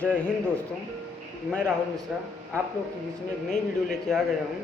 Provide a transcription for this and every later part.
जय हिंद दोस्तों, मैं राहुल मिश्रा आप लोग के बीच में एक नई वीडियो लेके आ गया हूँ।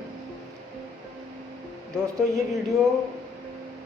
दोस्तों, ये वीडियो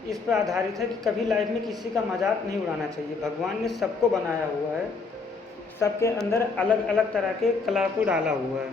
इस पर आधारित है कि कभी लाइफ में किसी का मजाक नहीं उड़ाना चाहिए। भगवान ने सबको बनाया हुआ है, सबके अंदर अलग अलग तरह के कला को डाला हुआ है।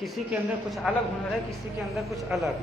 किसी के अंदर कुछ अलग हुनर है, किसी के अंदर कुछ अलग।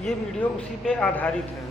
ये वीडियो उसी पे आधारित है।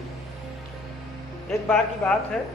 एक बार की बात है,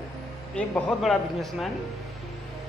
एक बहुत बड़ा बिजनेसमैन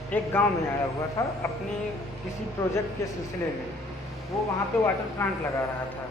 एक गांव में आया हुआ था अपने किसी प्रोजेक्ट के सिलसिले में। वो वहाँ पे वाटर प्लांट लगा रहा था।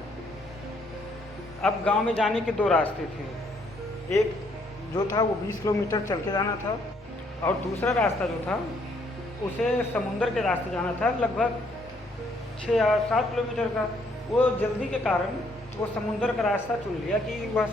अब गांव में जाने के दो रास्ते थे। एक जो था वो 20 किलोमीटर चल के जाना था, और दूसरा रास्ता जो था उसे समुंदर के रास्ते जाना था, लगभग 6 या 7 किलोमीटर का। वो जल्दी के कारण वो समुंदर का रास्ता चुन लिया कि वह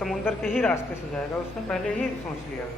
समुंदर के ही रास्ते से जाएगा। उसने पहले ही सोच लिया।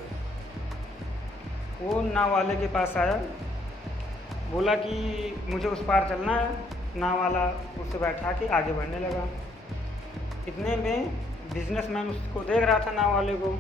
वो नाव वाले के पास आया, बोला कि मुझे उस पार चलना है। नाव वाला उसे बैठा के आगे बढ़ने लगा। इतने में बिजनेसमैन उसको देख रहा था, नाव वाले को,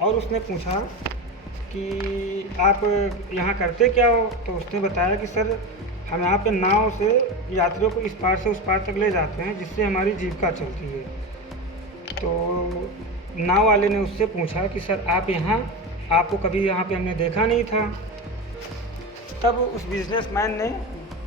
और उसने पूछा कि आप यहाँ करते क्या हो? तो उसने बताया कि सर, हम यहाँ पे नाव से यात्रियों को इस पार से उस पार तक ले जाते हैं, जिससे हमारी जीविका चलती है। तो नाव वाले ने उससे पूछा कि सर, आपको कभी यहाँ पे हमने देखा नहीं था। तब उस बिजनेसमैन ने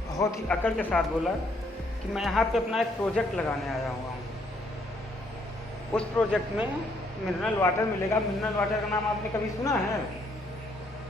बहुत ही अकड़ के साथ बोला कि मैं यहाँ पे अपना एक प्रोजेक्ट लगाने आया हुआ हूँ। उस प्रोजेक्ट में मिनरल वाटर मिलेगा। मिनरल वाटर का नाम आपने कभी सुना है?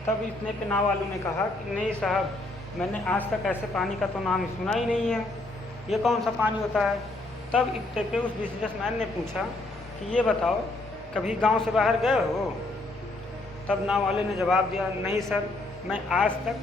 तब इतने पे नाव वालों ने कहा कि नहीं साहब, मैंने आज तक ऐसे पानी का तो नाम सुना ही नहीं है, ये कौन सा पानी होता है? तब इतने पे उस बिजनेसमैन ने पूछा कि ये बताओ, कभी गांव से बाहर गए हो? तब नाव वाले ने जवाब दिया, नहीं सर, मैं आज तक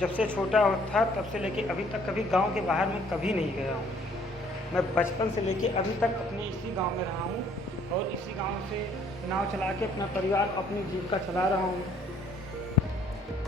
जब से छोटा था तब से लेके अभी तक कभी गांव के बाहर में कभी नहीं गया हूँ। मैं बचपन से लेके अभी तक अपने इसी गांव में रहा हूँ, और इसी गांव से नाव चला के अपना परिवार, अपनी जीविका चला रहा हूँ।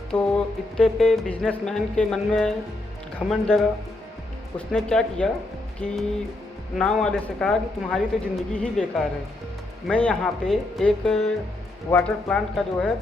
तो इतने पे बिजनेसमैन के मन में घमंड जगा। उसने क्या किया कि नाव वाले से कहा कि तुम्हारी तो ज़िंदगी ही बेकार है। मैं यहाँ पे एक वाटर प्लांट का जो है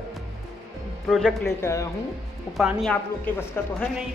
प्रोजेक्ट लेकर आया हूँ। वो पानी आप लोग के बस का तो है नहीं,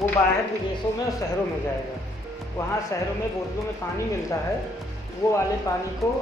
वो बाहर विदेशों में और शहरों में जाएगा। वहाँ शहरों में बोतलों में पानी मिलता है, वो वाले पानी को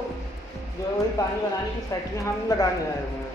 जो है वही पानी बनाने की फैक्ट्रियाँ हम लगाने आए हुए हैं।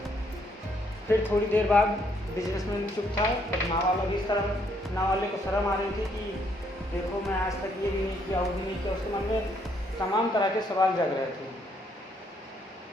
फिर थोड़ी देर बाद बिजनेसमैन चुप था, और नाव वाला भी नाव वाले को शर्म आ रही थी कि देखो, मैं आज तक ये भी नहीं किया, वो भी नहीं किया। उसके मन में तमाम तरह के सवाल जग रहे थे।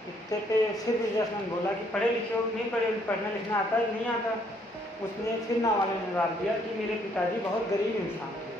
इतने पे फिर बिजनेसमैन बोला कि पढ़े लिखे हो? नहीं पढ़े, पढ़ना लिखना आता है? नहीं आता। उसने फिर नाव वाले ने जवाब दिया कि मेरे पिताजी बहुत गरीब इंसान थे,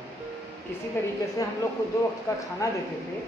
किसी तरीके से हम लोग को 2 वक्त का खाना देते थे,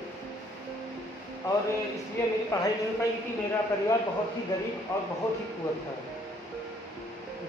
और इसलिए मेरी पढ़ाई नहीं हो पाई क्योंकि मेरा परिवार बहुत ही गरीब और बहुत ही पुअर था।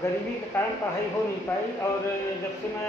गरीबी के कारण पढ़ाई हो नहीं पाई, और जब से मैं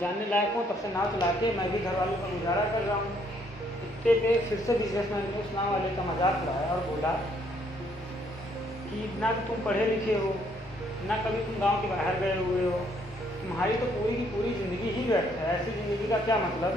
जानने लायक हूँ तब से नाव चला के मैं भी घर वालों का गुजारा कर रहा हूँ। इतने पे फिर से बिजनेसमैन ने उस नाव वाले का मजाक उड़ाया और बोला कि ना तो तुम पढ़े लिखे हो, ना कभी तुम गांव के बाहर गए हुए हो, तुम्हारी तो पूरी की पूरी ज़िंदगी ही व्यर्थ है। ऐसी ज़िंदगी का क्या मतलब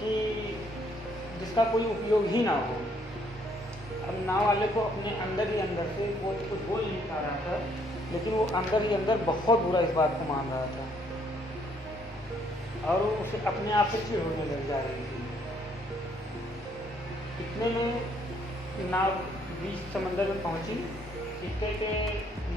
कि जिसका कोई उपयोग ही ना हो। अब नाव वाले को अपने अंदर ही अंदर से, वो कुछ बोल नहीं पा रहा था, लेकिन वो अंदर ही अंदर बहुत बुरा इस बात को मान रहा था, और उसे अपने आप से चिढ़ होने लग जा रही थी। इतने में नाव बीच समंदर में पहुंची। इतने के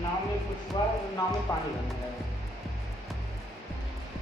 नाव में कुछ हुआ, नाव में पानी भरने लगा।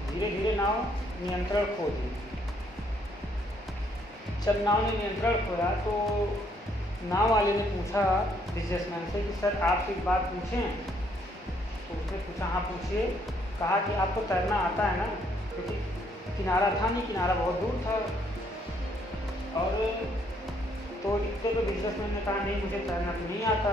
धीरे धीरे नाव नियंत्रण खो दी। जब नाव ने नियंत्रण खोया तो नाव वाले ने पूछा बिजनेसमैन से कि सर, आपसे एक बात पूछें? तो उसने पूछा, हाँ पूछिए। कहा कि आपको तैरना आता है ना? क्योंकि किनारा था नहीं, किनारा बहुत दूर था। और तो इतने तो बिजनेसमैन ने कहा, नहीं, मुझे तैरना तो नहीं आता।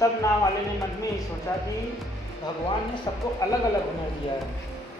तब नाव वाले ने मन में ही सोचा कि भगवान ने सबको अलग अलग हुनर दिया है।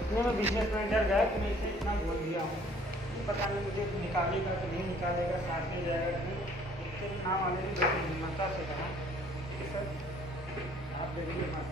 इतने में बिजनेसमैन डर गया कि मैं इसे इतना बोल दिया हूँ, पता नहीं मुझे निकालेगा कि नहीं निकालेगा, साथ में जाएगा नहीं। इससे नाव वाले ने बड़ी हिम्मत से कहा कि सर, आप डरिए मत,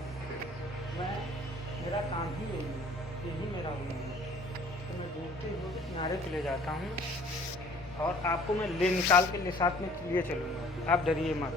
मेरा काम ही यही मेरा हुनर है। तो मैं देखते हुए किनारे चले जाता हूँ, और आपको मैं निकाल के साथ में लिए चलूँगा, आप डरिए मत।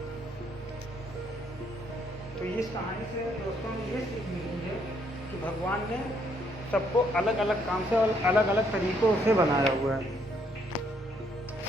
तो इस कहानी से दोस्तों ये सीख मिली है कि भगवान ने सबको अलग अलग काम से और अलग अलग तरीक़ों से बनाया हुआ है।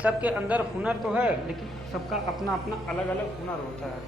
सबके अंदर हुनर तो है, लेकिन सबका अपना अपना अलग अलग हुनर होता है।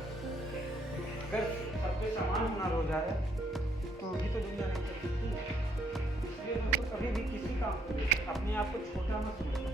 अगर सबके समान हुनर हो जाए तो भी तो दुनिया नहीं चल सकती। इसलिए दोस्तों कभी भी किसी काम को अपने आप को छोटा मत समझो,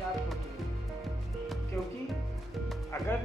याद रखो। क्योंकि अगर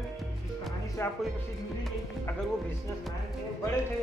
इस कहानी से आपको ये सीख मिलेगी कि अगर वो बिजनेसमैन थे, बड़े थे,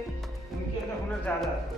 उनके अंदर हुनर ज़्यादा था,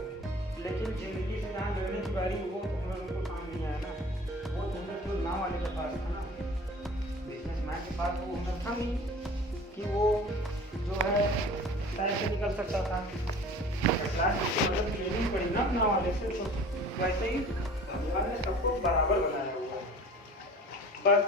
लेकिन ज़िंदगी से जहाँ लड़ने की बारी वो हुनर उनको काम नहीं आया ना। वो हुनर जो नाव वाले के पास था ना, बिजनेसमैन के पास वो हुनर था नहीं कि वो जो है टाइम से निकल सकता था। उसकी मदद लेनी पड़ी ना नाव वाले से। तो वैसे ही भगवान ने सबको बराबर बनाया हुआ है। बस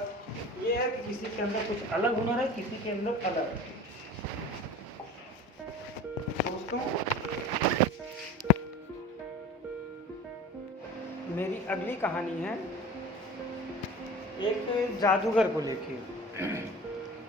ये है कि किसी के अंदर कुछ अलग हुनर है, किसी के अंदर अलग है। दोस्तों मेरी अगली कहानी है एक जादूगर को लेके।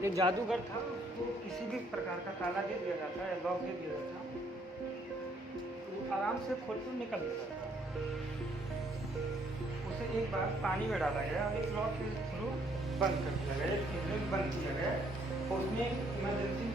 एक जादूगर था, उसको किसी भी प्रकार का ताला दे दिया जाता है, लॉक दे दिया जाता है, वो आराम से खोल कर निकल जाता था। उसे एक बार पानी में डाला गया, एक लॉक के थ्रू बंद कर दिया गया, एक पिंजरे बंद किया गया। उसमें इमरजेंसी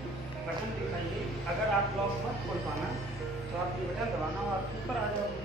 बटन दिखाइए, अगर आप लॉक मत खोल पाना तो आप ये बटन दबाना और आप ऊपर आ जाओगे।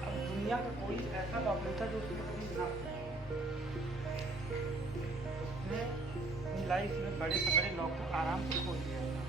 अब दुनिया का कोई ऐसा लॉक नहीं था जो उसने कभी ना खोला। उसने अपनी लाइफ में बड़े से बड़े लॉक को आराम से खोल दिया था।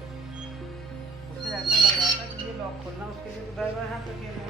उसे ऐसा लग रहा था कि ये लॉक खोलना उसके लिए तो दाएं बाएं हाथ रखेगा,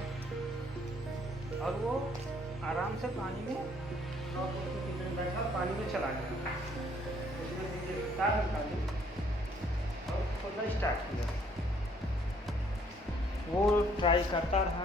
और वो आराम से पानी में लॉक खोल बैठा, पानी में चला गया। उसने तार निकाली और खोलना स्टार्ट किया। वो ट्राई करता रहा,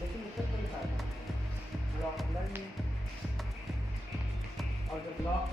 लेकिन उसे कोई फायदा नहीं, लॉक खुला नहीं। और जब लॉक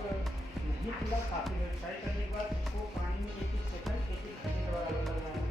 नहीं खुला, काफ़ी देर ट्राई करने के बाद उसको पानी में एक सेकंड घंटे के बराबर लग रहा है।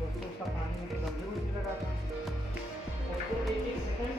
दोस्तों उसका पानी में तो गंभीर उल्टी लगा था, उसको एक सेकंड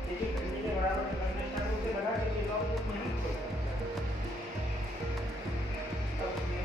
घंटे के बराबर लगने स्टार्ट, उसे लगा कि ये लॉक नहीं खुल सकता। तब उसने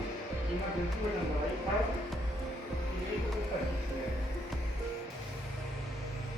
इमरजेंसी बटन दबाई और ये तो ऊपर खींच लिया।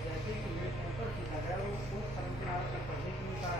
जैसे कि ये ऊपर खींचा गया, वो सरकार से पढ़ने के लिए कहा,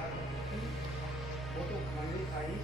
वो तो खाली आई।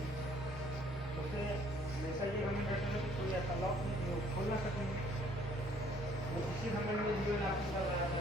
उसे हमेशा ये घमंड रहता है कि कोई ऐसा लॉक नहीं जो खोल ना सकें। वो किसी घमंड में जीवन आपको कर रहा था,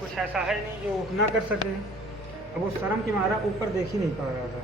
कुछ ऐसा है नहीं जो ना कर सके। अब वो शर्म के मारा ऊपर देख ही नहीं पा रहा था।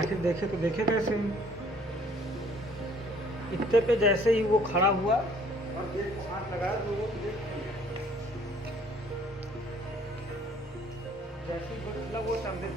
आखिर देखे तो देखे कैसे। इतने पे जैसे ही वो खड़ा हुआ और गेट को हाथ लगाया तो वो गेट खुल गया। जैसे ही मतलब वो समझे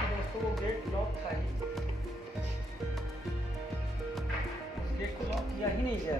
दोस्तों वो गेट लॉक था ही, उस गेट को लॉक किया ही नहीं गया।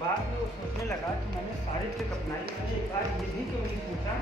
बाद में वो सोचने लगा कि मैंने सारी ट्रिक अपनाई, मैंने एक बार ये भी क्यों नहीं सोचा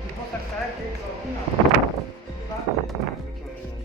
कि हो सकता है गेट लॉक ही ना हो। बात मेरे दिमाग में क्यों नहीं आई,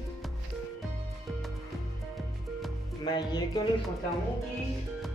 मैं ये क्यों नहीं सोचा हूँ कि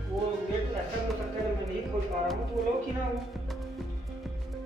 वो गेट ऐसा हो सकता है मैं नहीं खोल पा रहा हूँ तो वो लॉक ही ना हो।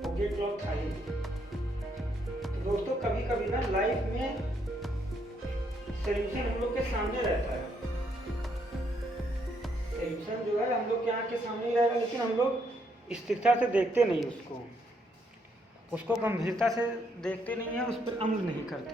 वो गेट लॉक था ही। तो दोस्तों कभी कभी ना लाइफ में सोल्यूशन हम लोग के सामने रहता है। सोल्यूशन जो है हम लोग के आँख के सामने ही रहेगा, लेकिन हम लोग स्थिरता से देखते नहीं उसको गंभीरता से देखते नहीं हैं, उस पर अमल नहीं करते।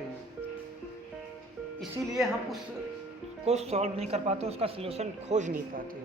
इसीलिए हम उसको सॉल्व नहीं कर पाते, उसका सलूशन खोज नहीं पाते।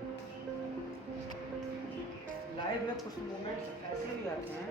लाइफ में कुछ मोमेंट्स ऐसे भी आते हैं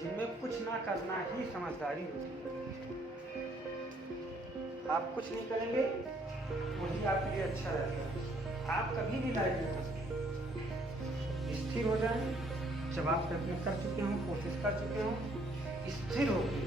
जिनमें कुछ ना करना ही समझदारी होती है। आप कुछ नहीं करेंगे वही आपके लिए अच्छा रहता है। आप कभी भी लाइफ में स्थिर हो जाएं, जब आप प्रयत्न कर चुके हों, कोशिश कर चुके हों, स्थिर होकर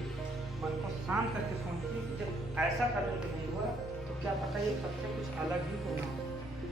मन को शांत करके सोचिए कि जब ऐसा करने को नहीं हुआ तो क्या पता ये सबसे कुछ अलग ही होना हो।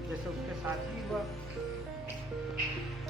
जैसे उसके साथ ही हुआ,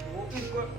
वो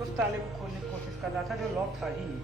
उस ताले को खोलने की कोशिश कर रहा था जो लॉक था ही नहीं।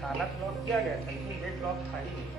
ताला तो लॉक किया गया था लेकिन गेट लॉक था ही नहीं।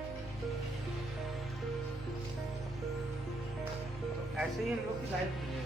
तो ऐसे ही हम लोग की लाइफ में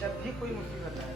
जब भी कोई मुसीबत आए,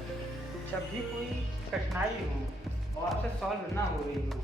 जब भी कोई कठिनाई हो और आपसे सॉल्व ना हो रही हो,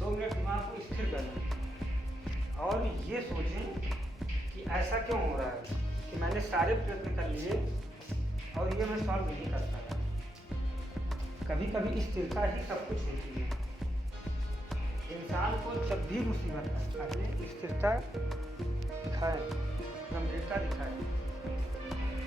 2 मिनट दिमाग को स्थिर करें और ये सोचें कि ऐसा क्यों हो रहा है कि मैंने सारे प्रयत्न कर लिए और ये मैं सॉल्व नहीं कर पाया। कभी कभी स्थिरता ही सब कुछ होती है। इंसान को जब भी मुसीबत आए स्थिरता दिखाए, गंभीरता दिखाए,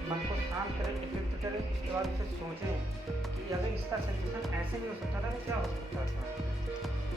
मन को शांत करें, एकाग्र करें, उसके बाद उसे सोचें कि अगर इसका सलूशन ऐसे नहीं हो सकता था तो क्या हो सकता था।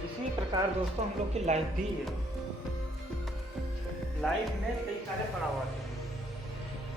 इसी प्रकार दोस्तों हम लोग की लाइफ भी है। लाइफ में कई सारे पड़ाव आते हैं,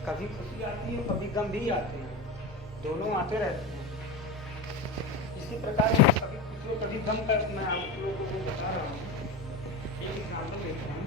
कभी खुशी आती है कभी गम भी आते हैं, दोनों आते रहते हैं। इसी प्रकार कभी खुशी और कभी गम का मैं आप लोगों को बता रहा हूँ। एक एग्जाम्पल देते हैं।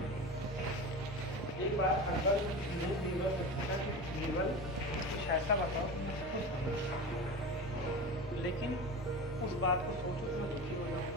एक बार अकबर ने बीरबल से पूछा कि बीरबल कुछ ऐसा बताओ कि मैं खुश हूँ, लेकिन उस बात को सोचो तो मैं दुखी हो जाऊँ,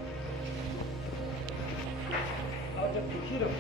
और जब दुखी रहो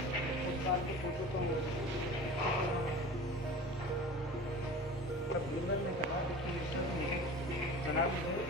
उस बात को सोचो तो तब बीरबल ने कहा कि जनाब मुझे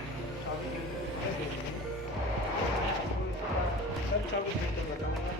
24 घंटे देखिए, मैं आपको इस बात सब 24 घंटे बताऊँगा।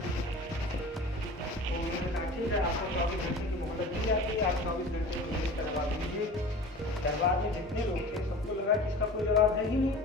तो उन्होंने कहा ठीक है, आपको 24 घंटे की मोहलत दी जाती है, आप 24 घंटे में मुझे करवा दीजिए। दरबार में जितने लोग थे सबको लगा कि इसका कोई जवाब है ही नहीं,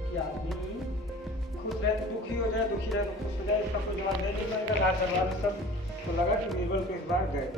कि आदमी खुश रहे तो दुखी हो जाए, दुखी रहे तो खुश हो जाए, इसका कोई जवाब है नहीं। मैंने कहा दरबार में सब तो लगा कि बीरबल को इस बार गए,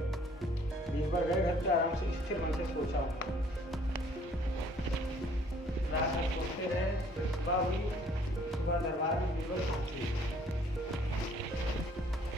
बीरबल गए घर पे आराम से स्थिर मन से सोचा, रात में सोचते रहे। सुबह हुई, सुबह दरबार में बीरबल पहुँचे।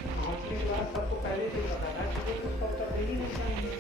पहुँचने के बाद सबको पहले से पता था कि उसका उत्तर दे ही नहीं चाहिए,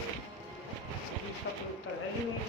क्योंकि इसका कोई उत्तर है ही नहीं,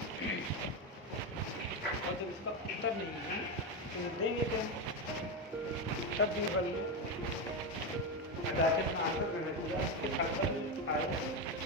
और जब इसका उत्तर नहीं है तो देंगे क्या। तब बीरबल ने जाके अपना आंसर करने दिया। अकबर ने आए,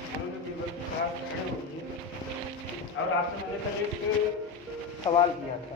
उन्होंने बीरबल के साथ खड़े होइए और आपसे मैंने कल एक सवाल किया था,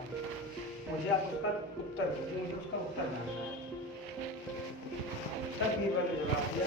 मुझे आप उसका उत्तर दीजिए, मुझे उसका उत्तर जानना है। तब बीरबल ने जवाब दिया,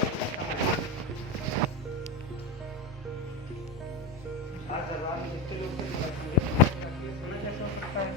आज दरबार में जितने लोग समय कैसे हो सकता है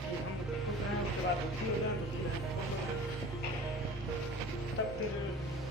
कि हम खुश रहें उसके बाद दुखी हो जाए, दुखी रहें। तब फिर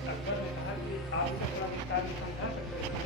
अकबर ने कहा कि आप इसे थोड़ा विस्तार में समझा सकते हैं।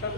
तब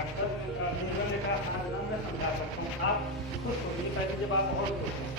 अकबर ने कहा, बीरबल ने कहा हाँ जनाब मैं समझा सकता हूँ, आप खुश होइए पहले, जब आप और खुश हों,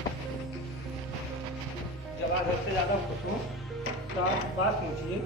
जब आप सबसे ज़्यादा खुश हो तो आप बात पूछिए,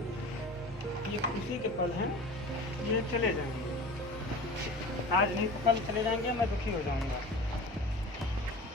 ये खुशी के पल हैं, ये चले जाएंगे, आज नहीं तो कल चले जाएंगे, मैं दुखी हो जाऊंगा,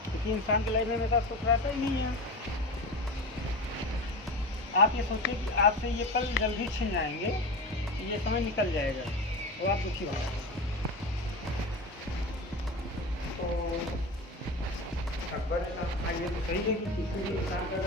क्योंकि इंसान की लाइफ में हमेशा सुख रहता ही नहीं है। आप ये सोचिए कि आपसे ये पल जल्दी छिन जाएंगे, ये समय निकल जाएगा, तो आप दुखी हो जाएंगे। तो अकबर ने कहा ये तो सही है कि किसी भी इंसान का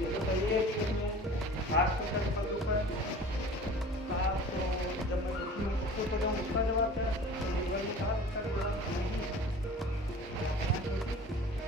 ये तो सही है कि उसमें खास कर पल ऊपर कहा, तो जब मैं दुखी हूँ तो खुश हो जाऊँ, उसका जवाब क्या। तो बीरबल ने कहा उसका जवाब नहीं है।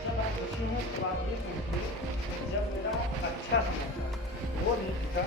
जब आप दुखी हैं तो आप ये सोचिए जब मेरा अच्छा समय था वो नहीं था,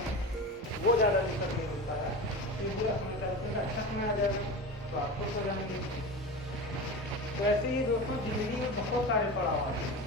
वो ज़्यादा दिक्कत नहीं होता है, फिर बुरा समय था उसमें अच्छा समय आ जाएगा तो आप खुश हो जाएंगे। तो ऐसे ही दोस्तों जिंदगी में बहुत सारे पड़ाव आते हैं,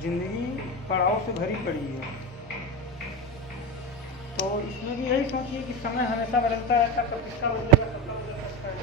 जिंदगी पड़ाव से भरी पड़ी है। तो इसमें भी यही सोचिए कि समय हमेशा बदलता रहता है, कब किसका बदलेगा सबका बदल सकता है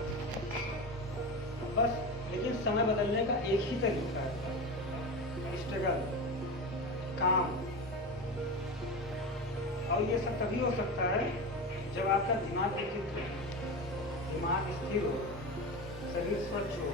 बस। लेकिन समय बदलने का एक ही तरीका है, स्ट्रगल, काम। और ये सब तभी हो सकता है जब आपका दिमाग विकसित हो, दिमाग स्थिर हो, शरीर स्वच्छ हो।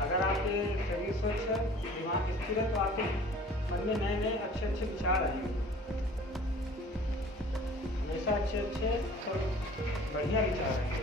अगर आपके शरीर स्वच्छ है, दिमाग स्थिर है, तो आपके मन में नए नए अच्छे अच्छे विचार आएंगे, हमेशा अच्छे अच्छे और बढ़िया विचार आएंगे।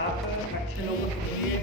आप अच्छे लोगों को सुनिए,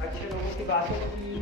अच्छे लोगों की बातों को सुनिए।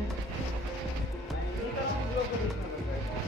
मैं नहीं कर रहा हूँ लोगों को बीच में बैठना,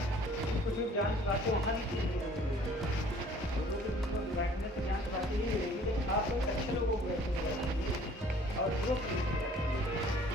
कुछ भी जान बातें वहाँ की चीज़ नहीं होगी, लोगों के बीच में बैठने से जान बातें ही रहेगी। लेकिन आप लोग अच्छे लोगों को बैठेंगे और जो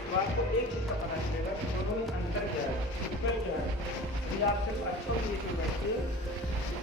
तो आपको एक चीज़ का पता चलेगा कि दोनों में अंतर क्या है, इक्वल क्या है। यदि आप सिर्फ अच्छों के बीच में बैठिए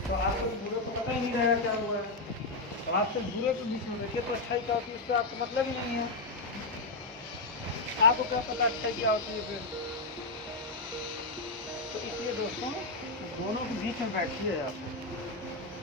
तो आपको बुरे को पता ही नहीं रहेगा क्या हुआ है, अब आप सिर्फ बुरे को बीच में देखिए तो अच्छाई क्या होती है उससे आपको मतलब ही नहीं है। आपको क्या पता अच्छाई क्या होती है फिर। तो इसलिए दोस्तों दोनों के बीच में बैठिए आप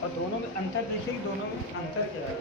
और दोनों में अंतर देखिए कि दोनों में अंतर क्या है।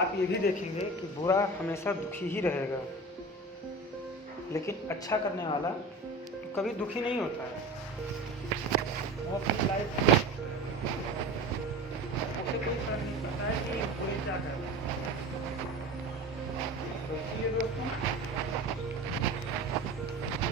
आप ये भी देखेंगे कि बुरा हमेशा दुखी ही रहेगा, लेकिन अच्छा करने वाला कभी दुखी नहीं होता है। वो अपनी लाइफ उसे कोई फर्क नहीं पड़ता है कि बुरे क्या कर रहे हैं। तो इसलिए दोस्तों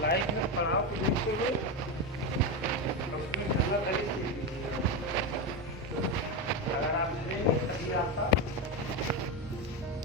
लाइफ में पड़ाव को देखते हुए उसमें गलत है अगर आप लेंगे तभी आपका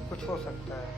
कुछ हो सकता है।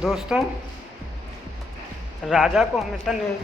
दोस्तों राजा को हमेशा घर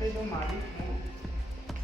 के जो मालिक हों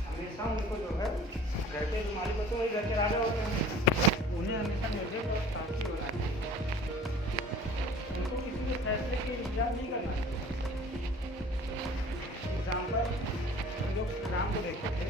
हमेशा उनको जो है घर के जो मालिक होते हैं वही घर के राजा होते हैं, उन्हें हमेशा निर्भय और शांति होना चाहिए। उनको किसी के फैसले के इंतजार नहीं करना चाहिए। एग्जाम्पल हम लोग राम को देखते थे,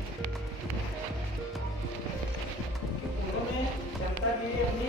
उन्होंने जनता के लिए अपनी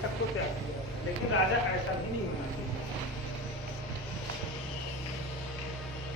सबको त्याग किया, लेकिन राजा ऐसा भी नहीं होना चाहिए।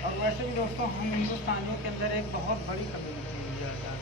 और वैसे भी दोस्तों हम हिंदुस्तानियों के अंदर एक बहुत बड़ी कम्युनिटी मिल जाता है।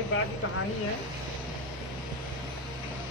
एक बात की कहानी है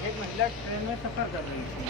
एक महिला ट्रेन में सफ़र कर रही थी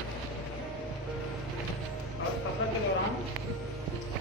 और सफ़र के दौरान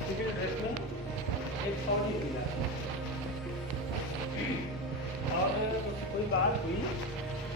सिविल ड्रेस में एक फौजी मिला और कोई बात हुई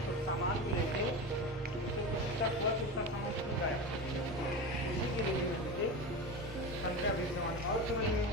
तो सामान को लेके उसको शक हुआ कि उसका सामान छूट गया। इसी के लिए मुझे संख्या भी सामान और समझ में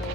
तो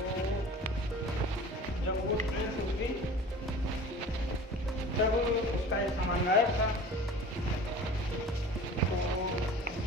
जब वो ट्रेन से उतरी तब उसका एक सामान गायब था। तो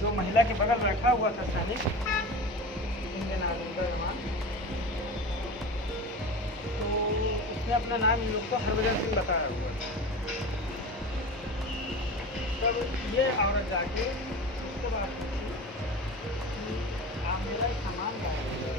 जो महिला के बगल बैठा हुआ था सैनिक इंडियन आर्मी का जवान, तो उसने अपना नाम इन लोग को हरभजन सिंह बताया हुआ। तब ये औरत जाके उसके बाद पूछी कि आप मेरा सामान गायब है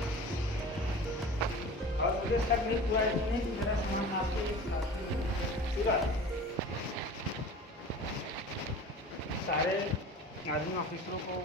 और मुझे शक नहीं पूरा इसमें कि मेरा सामान आपके एक साथी ने चुरा। सारे आर्मी ऑफिसरों को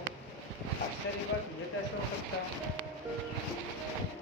आश्चर्य हुआ कि ये कैसे हो सकता है।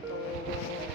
तो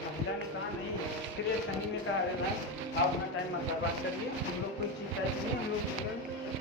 महिला ने कहा नहीं, फिर एक सैनिक ने कहा अरे भाई आप अपना टाइम मत बर्बाद करिए, हम लोग कोई चीज़ ऐसी नहीं, हम लोग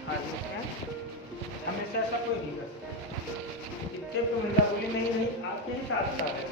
आर्मी के हैं, हमेशा ऐसा कोई नहीं कर सकता। इतने तो महिला बोली नहीं नहीं आपके ही साथ साथ है।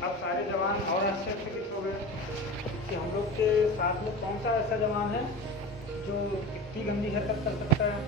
अब सारे जवान और आश्चर्यचकित हो गए कि हम लोग के साथ में कौन सा ऐसा जवान है जो इतनी गंदी हरकत कर सकता है।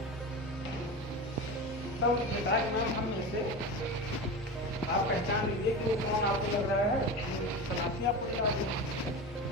तब उसने कहा कि मैम हम में से आप पहचान लीजिए कि वो कौन आपको लग रहा है, तलाशी आपको चला दें,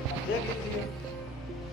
आप देख लीजिए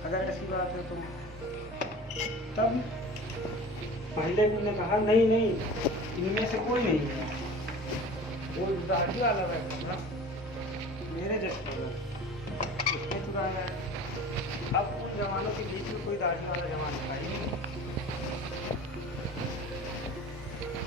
अगर ऐसी बात है तो। तब महिला ने कहा नहीं नहीं इनमें से कोई नहीं है, वो दाढ़ी वाला बैठा था मेरे जैसे उसने चुराया है। अब उन जवानों के बीच में कोई दाढ़ी वाला जवान दिखाई नहीं।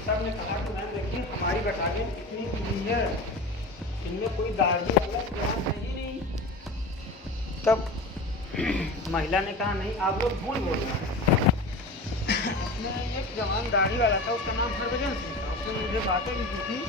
सब ने कहा कि मैम देखिए हमारी बटालियन इतनी बुरी है, इनमें कोई दाढ़ी वाला जवान है ही नहीं। तब महिला ने कहा नहीं आप लोग भूल बोल रहे हैं, उसमें एक जवान दाढ़ी वाला था, उसका नाम हरभजन सिंह था। उसने मुझे बातें भी की थी,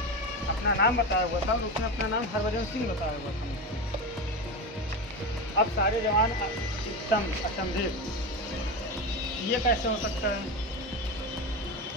अपना नाम बताया हुआ था और उसने अपना नाम हरभजन सिंह बताया हुआ था। अब सारे जवान एकदम अचंभित, ये कैसे हो सकता है।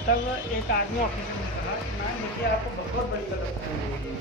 तब एक आदमी ऑफिसर ने कहा कि मैम देखिए आपको बहुत बड़ी गलतफहमी होगी,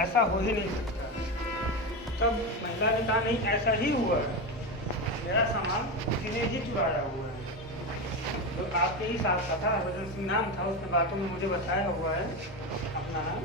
ऐसा हो ही नहीं सकता। तब महिला ने कहा नहीं ऐसा ही हुआ है, मेरा सामान किसी ने ही चुराया हुआ है। तो आपके ही साथ था हरभजन सिंह नाम था, उसने बातों में मुझे बताया हुआ है अपना नाम,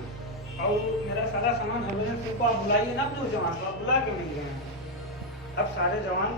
और मेरा सारा सामान हरभजन सिंह को आप बुलाइए ना अपने जवान को, आप बुला के मिल गए हैं। अब सारे जवान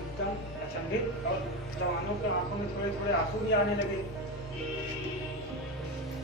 एकदम अचंभित और जवानों के आंखों में थोड़े थोड़े आंसू भी आने लगे।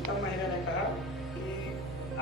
तब महिला ने कहा कि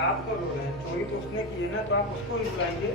आप कब रो रहे हैं, चोरी तो उसने की है ना, तो आप उसको ही बुलाएंगे,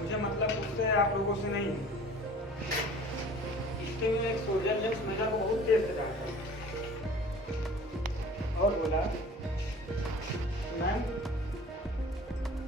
मुझे मतलब उससे आप लोगों से नहीं। इसके में एक सोल्जर ने उस महिला को बहुत तेज से डांटा और बोला मैम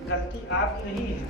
गलती आपकी नहीं है,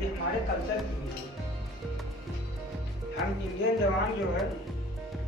ये हमारे कल्चर की है। हम इंडियन जवान जो है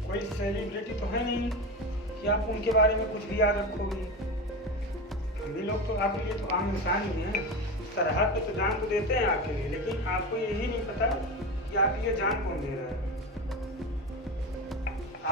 कोई सेलिब्रिटी तो है नहीं कि आप उनके बारे में कुछ भी याद रखोगे। हम भी लोग तो आपके लिए तो आम इंसान ही हैं, सरहद पे तो जान तो देते हैं आपके लिए, लेकिन आपको यही नहीं पता कि आपके लिए जान कौन दे रहा है।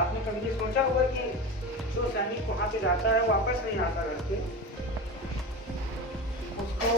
आपने कभी ये सोचा होगा कि जो सैनिक वहाँ पे जाता है वापस नहीं आता घर पे, उसको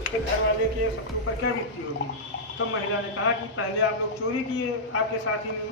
उसके घर वाले के शत्रु पर क्या बीतती होगी। तो महिला ने कहा कि पहले आप लोग चोरी किए, आपके साथी ने,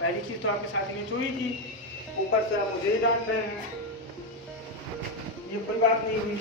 पहली चीज़ तो आपके साथी ने चोरी की, ऊपर से आप मुझे ही डांट रहे हैं, ये कोई बात नहीं हुई।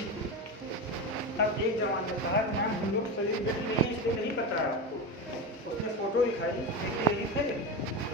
तब एक जवान ने कहा कि मैम हम लोग सेलिब्रिटी नहीं, इसलिए नहीं पता है आपको। उसने फोटो दिखाई, देखिए यही थे,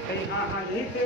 कहीं हाँ हाँ यही थे।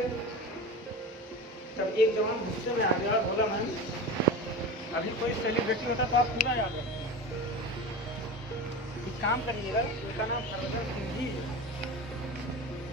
तब एक जवान गुस्से में आ गया और बोला मैम अभी कोई सेलिब्रिटी होता तो आप पूरा याद रखते, एक काम करिएगा, इनका नाम हरभजन सिंह जी है,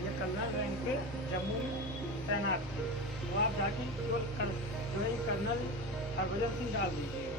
ये कर्नल रैंक पे जम्मू में तैनात थे, तो आप जाके केवल जो है कर्नल हरभजन सिंह डाल दीजिएगा,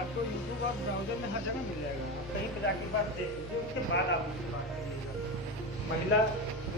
आपको यूट्यूब और ब्राउजर में हर जगह मिल जाएगा, आप कहीं पर जाके बात देख लीजिए, उसके बाद आप उससे बात कीजिएगा। महिला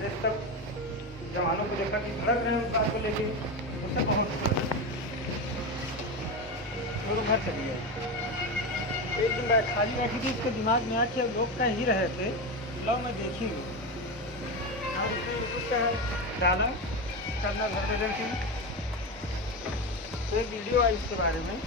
ने तब जवानों को देखा कि भड़क रहे हैं उस बात को लेके, उससे बहुत वो घर चली गए। एक दिन मैं खाली बैठी थी, उसके दिमाग में आया कि अब लोग कह ही रहे थे, लो मैं देखी हूँ। हाँ, उसने यूट्यूब पे डाला कर्नल हरभजन सिंह, तो एक वीडियो आई इसके बारे में।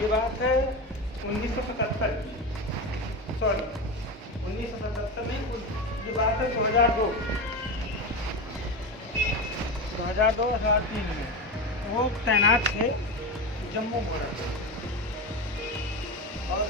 ये बात है 1977 की, सॉरी 1977 में, ये बात है 2002-2003 में। वो तैनात थे जम्मू बॉर्डर पर, और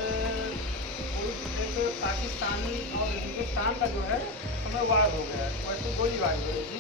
एक पाकिस्तानी और हिंदुस्तान का जो है समय वार हो गया, वैसे गोलीबारी हुई थी,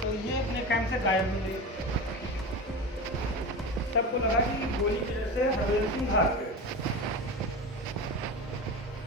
तो ये अपने कैंप से गायब हुए। सबको लगा कि गोली की वजह से हरभजन सिंह भाग गए,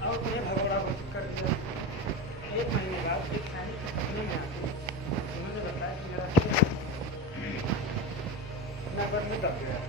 और उन्हें भगोड़ा घोषित कर दिया। एक महीने बाद एक सैनिक सपने में आते, उन्होंने बताया कि मेरा नगर में दब गया।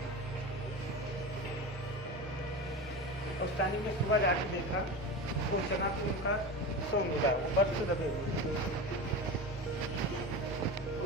उस सैनिक ने सुबह जाके देखा तो उस जगह पर उनका सो मिला, वो बर्फ से दबे हुए।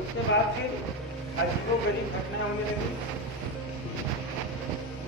उसके बाद फिर अजीबोगरीब घटनाएं होने लगी।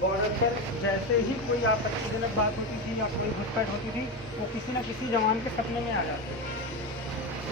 बॉर्डर पर जैसे ही कोई आपत्तिजनक बात होती थी या कोई घुसपैठ होती थी, वो किसी न किसी जवान के सपने में आ जाते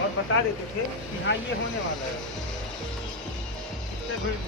और बता देते थे कि हाँ ये होने वाला है।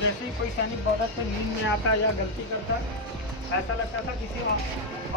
जैसे ही कोई सैनिक बॉर्डर पर नींद में आता या गलती करता, ऐसा लगता था किसी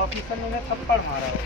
ऑफिसर ने उन्हें थप्पड़ मारा हो।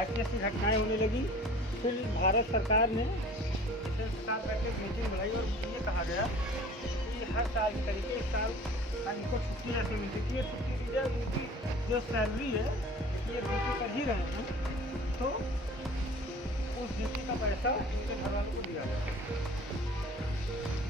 ऐसी ऐसी घटनाएं होने लगी। फिर भारत सरकार ने डिफेंस स्टाफ बैठे मीटिंग बुलाई और ये कहा गया कि हर साल की तरीके इस साल इनको छुट्टी ऐसे मिलती थी, ये छुट्टी दी जाए, उनकी जो सैलरी है ये ड्यूटी कर ही रहे हैं, तो उस ड्यूटी का पैसा इनके घर वालों को दिया जाए।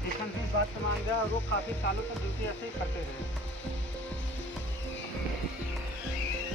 डिफेंस इस बात को मान गया और वो काफ़ी सालों तक ड्यूटी ऐसे ही करते रहे।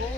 वो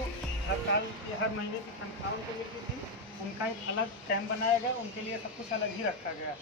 हर साल की हर महीने की तनख्वाह उनको मिलती थी। उनका एक अलग कैंप बनाया गया, उनके लिए सब कुछ अलग ही रखा गया।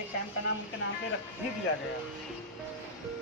एक कैंप का नाम उनके नाम पे रख ही दिया गया,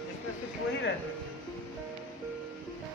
जिसमें सिर्फ वही रहते थे।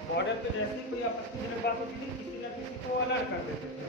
बॉर्डर पे जैसे ही कोई आपत्तिजनक बात होती थी, किसी न किसी को अलर्ट कर देते थे।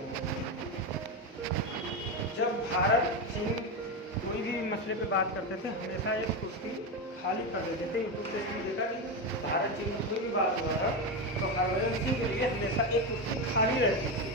जब भारत चीन कोई भी मसले पे बात करते थे, हमेशा एक कुर्सी खाली कर देते थे। यूट्यूब पे इसमें देखा कि भारत चीन में कोई भी बात हुआ था तो हरभजन सिंह के लिए हमेशा एक कुर्सी खाली रहती थी,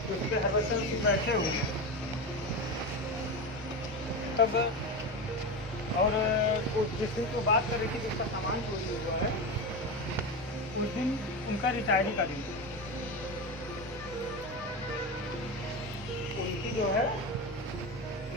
तो उस पर हरभजन सिंह बैठे हुए थे। तब और जिस दिन को बात कर रही थी जिसका सामान चोरी हुआ है, उस दिन उनका रिटायरी का दिन था। उनकी जो है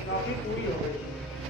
नौकरी पूरी हो गई,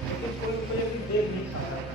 लेकिन कोई मुझे भी देख नहीं पा रहा था।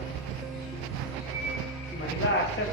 महिला अक्सर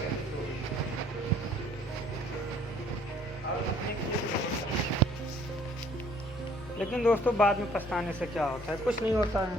लेकिन दोस्तों बाद में पछताने से क्या होता है, कुछ नहीं होता है,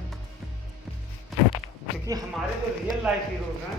क्योंकि हमारे जो रियल लाइफ हीरोज हैं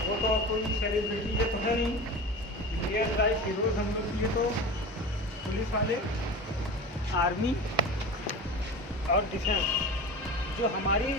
वो तो कोई सेलिब्रिटी ये तो है नहीं। रियल लाइफ हीरोज हम लोग के लिए तो पुलिस वाले, आर्मी और डिफेंस, जो हमारी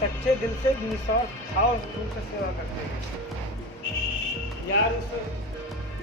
सच्चे दिल से निस्वार्थ भाव रूप से सेवा करते हैं। यार उस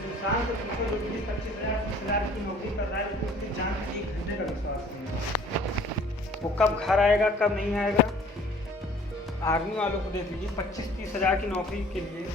इंसान से पूछो जो 20-25,000 की नौकरी कर रहा है, लेकिन उसकी जान में 1 घंटे का विश्वास नहीं है। वो कब घर आएगा कब नहीं आएगा। आर्मी वालों को देख लीजिए, 25-30 हज़ार की नौकरी के लिए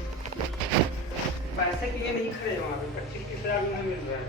पैसे के लिए नहीं खड़े वहाँ पे, 25-30 हज़ार उन्हें मिल रहा है,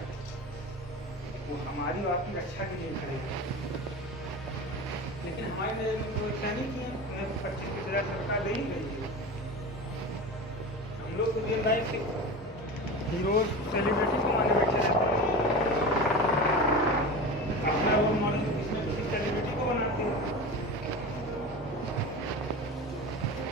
वो हमारी और आपकी रक्षा के लिए खड़े हैं। लेकिन हमारे नजर में कोई क्या नहीं किया, उन्हें 25-30 हज़ार सरकार दे ही रही है। हम लोग तो रियल लाइफ से हीरोज सेलिब्रिटी को माने बैठे रहते हैं, अपना रोल मॉडल किसी न किसी सेलिब्रिटी को बनाते हैं।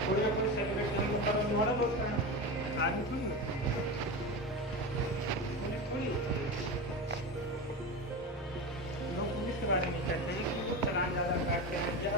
कोई ना कोई सेलिब्रिटी हम लोग का रोल मॉडल होता है, आदमी थोड़ी लोग पुलिस के बारे में कहते हैं कि वो चालान ज़्यादा काटते हैं, या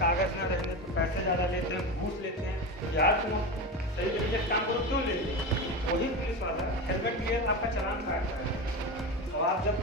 कागज़ न रहने तो पैसे ज़्यादा लेते हैं, घूस लेते हैं। यार तुम सही तरीके से काम करो, क्यों लेते हैं? वही पुलिस वाला हेलमेट लिए आपका चालान काटता है, और आप जब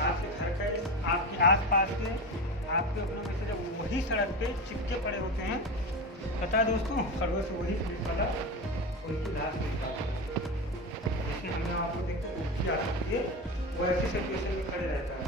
आपके घर के आपके आसपास के आपके अपनों में से जब वही सड़क पे चिपके पड़े होते हैं, पता है दोस्तों, खड़ों से वही पुलिस वाला उनकी लाश निकालता है। जैसे हमने आपको देखते उल्टी आ सकती है, वो ऐसी सिचुएशन में खड़े रहता है।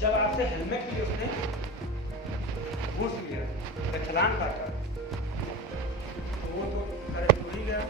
जब आपसे हेलमेट लिए उसने घूस लिया, चालान काटा, तो वो तो करे हो ही गया।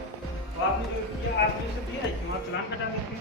तो आपने जो किया, आपने इसे दिया है क्यों? आप चालान कटा देते हैं,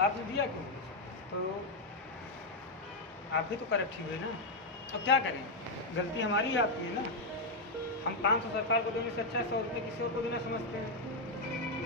आपने दिया क्यों? तो आप भी तो करप्ट हुए ना। तो क्या करें, गलती हमारी ही आपकी है ना। हम 500 सरकार को देने से अच्छा 100 रुपये किसी और को देना समझते हैं,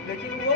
लेकिन वो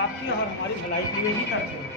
आपकी और हमारी भलाई के लिए ही करते हैं।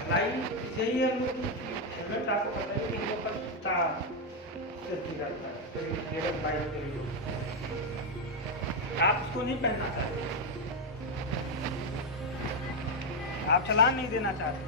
भलाई यही है हम लोग की। हेलमेट आपको पता है कि हम लोग का तार सेफ्टी करता है, बाइक के लिए आप उसको नहीं पहनना चाहते, आप चालान नहीं देना चाहते,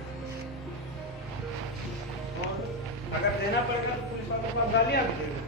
और अगर देना पड़ेगा तो पुलिस वालों को आप गालियाँ भी देंगे,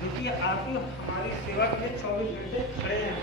क्योंकि आप हमारी सेवा के लिए 24 घंटे खड़े हैं।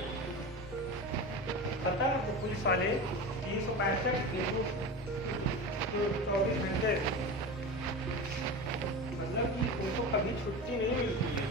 पता है वो पुलिस वाले 365 24 घंटे, मतलब कि उनको कभी छुट्टी नहीं मिलती है।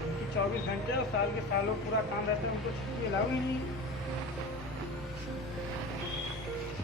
उनकी 24 घंटे और साल के सालों पूरा काम रहता है, उनको छुट्टी अलाउ ही नहीं।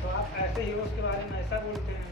तो आप ऐसे हीरोज के बारे में ऐसा बोलते हैं।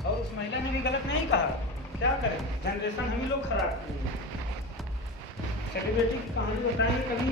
और उस महिला ने भी गलत नहीं कहा, क्या करें, जनरेशन हम ही लोग खराब किए। सेलिब्रिटी की कहानी बताएंगे, कभी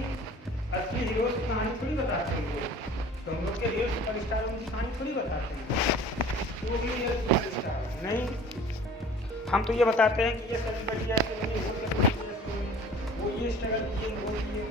असली हीरोज की कहानी थोड़ी बताते हैं लोग। तो हम लोग के रियल सुपर स्टार उनकी कहानी थोड़ी बताते हैं, वो भी रियल सुपर स्टार नहीं। हम तो ये बताते हैं कि ये सेलिब्रिटी ऐसे नहीं, वो ये स्ट्रगल किए, वो किए।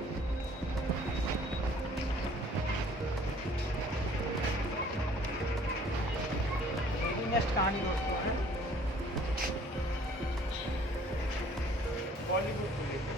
नेक्स्ट कहानी दोस्तों है बॉलीवुड को लेकर।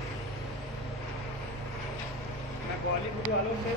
मैं बॉलीवुड वालों से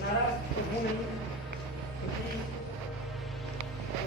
नाराज तो हूँ नहीं, क्योंकि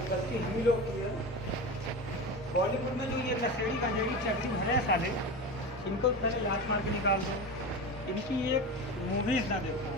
गलती हम ही लोग की है। बॉलीवुड में जो ये नशेड़ी गंजेड़ी चकरी भरे हैं साले, इनको पहले लात मार के निकाल दो, इनकी एक मूवीज ना देखो।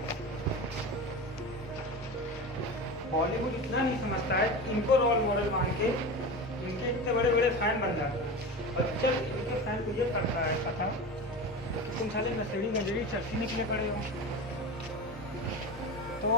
बॉलीवुड इतना नहीं समझता है, इनको रोल मॉडल मान के इनके इतने बड़े बड़े फैन बन जाते हैं, और जब इनके फैन को ये करता है पता कि तुम साले नशेड़ी गंजेड़ी चर्ची निकले पड़े हो, तो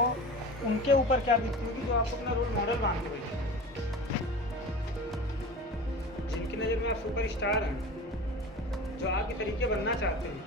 उनके ऊपर क्या बीतती होगी जो आपको अपना रोल मॉडल मानते हुए, जिनकी नज़र में आप सुपर स्टार हैं, जो आपके तरीके बनना चाहते हैं।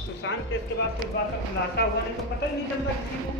सुशांत केस के बाद उस बात का खुलासा हुआ नहीं तो पता ही नहीं चलता किसी को।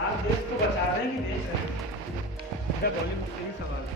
आप देश को बचा रहे हैं कि देश है, इधर बॉलीवुड से ही सवाल है।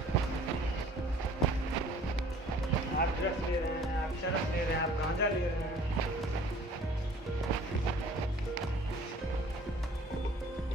आप ड्रग्स ले रहे हैं, आप चरस ले रहे हैं, आप गांजा ले रहे हैं,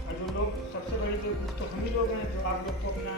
और जो लोग सबसे बड़ी जो कुछ तो हम ही लोग हैं, जो आप लोग को अपना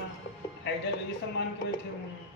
आइडल ये सब मान के बैठे हुए हैं।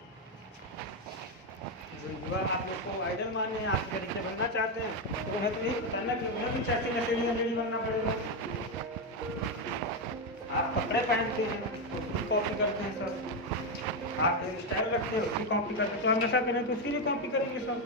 जो युवा आप लोग को आइडल माने हैं, आपके तरीके बनना चाहते हैं, तो उन्हें तो यही बताना कि उन्हें भी चाहते नशेड़ी गंजेड़ी बनना पड़ेगा। आप कपड़े पहनते हैं तो उसकी कॉपी करते हैं सब, आप हेयर स्टाइल रखते हैं उसकी कॉपी करते हैं, तो आप नशा करें तो उसकी भी कॉपी करेंगे सब,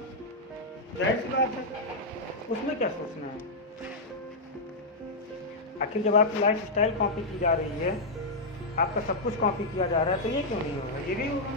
जाहिर सी बात है। उसमें क्या सोचना है? आखिर जब आपकी लाइफ स्टाइल कॉपी की जा रही है, आपका सब कुछ कॉपी किया जा रहा है, तो ये क्यों नहीं होगा? ये भी होगा।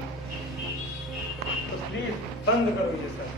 तो प्लीज बंद करो ये सब।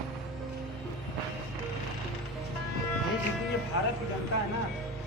ये जितनी ये भारत की जनता है ना,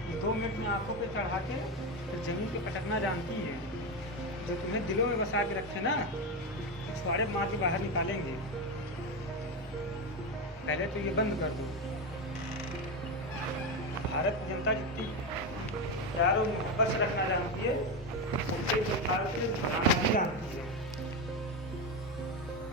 ये 2 मिनट में आंखों पे चढ़ा के फिर जमीन पे पटकना जानती है। जो तुम्हें दिलों में बसा के रखे ना, सारे मार के बाहर निकालेंगे। पहले तो ये बंद कर दो। भारत की जनता जितनी प्यार और मोहब्बत से रखना जानती है, उससे भारत नहीं जानती है।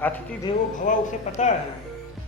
अतिथि देवो भव उसे पता है,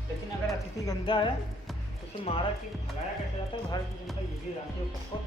लेकिन अगर अतिथि गंदा है तो उसे मारा कि भगाया कैसे जाता है, भारत की जनता ये भी जानती है। बहुत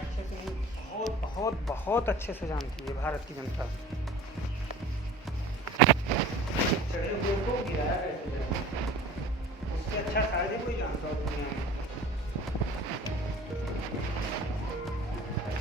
अच्छे से, बहुत बहुत बहुत अच्छे से जानती है भारत की जनता। चढ़े हुए को गिराया कैसे जाए, उससे अच्छा शायद ही कोई जानता हो दुनिया में।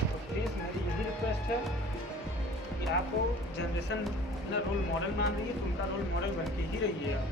तो प्लीज़ मेरी यही रिक्वेस्ट है कि आप जनरेशन अपना रोल मॉडल मान रही है तो उनका रोल मॉडल बन के ही रहिए आप।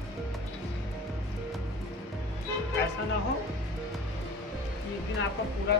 ऐसा ना हो कि एक दिन आपका पूरा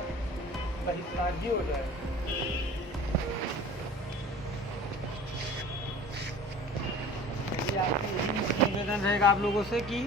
बहिष्कार ही हो जाए। आपकी यही निवेदन रहेगा आप लोगों से कि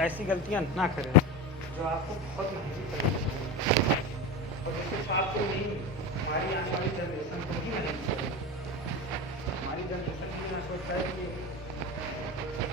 ऐसी गलतियां ना करें जो आपको बहुत महंगी पड़ेगी, और जिससे आपको नहीं हमारी आने वाली जनरेशन को भी नहीं चाहिए। हमारी जनरेशन भी ना सोचता है कि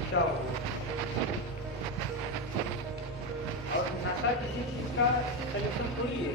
क्या होगा। और नशा किसी चीज़ का सजेशन थोड़ी है।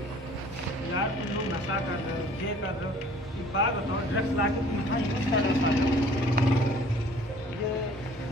यार तुम लोग नशा कर रहे हो, ये कर रहे हो, एक बात बताओ, ड्रग्स ला के तुम इतना यूज़ कर रहे हो, ये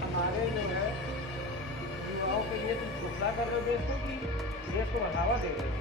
हमारे जो है युवाओं के लिए तुम खोखला कर रहे हो देश को कि देश को बढ़ावा दे रहे हो।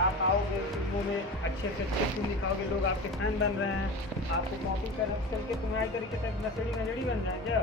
आप आओगे फिल्मों में अच्छे से अच्छे फिल्म दिखाओगे, लोग आपके फैन बन रहे हैं, आपको कॉपी कर चल के तुम्हारी तरीके से नशेड़ी नजड़ी बन जाए क्या?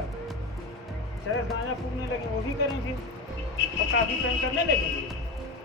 चरस गांजा फूकने लगे, वो भी करें फिर, और काफ़ी फैन करने लगेंगे,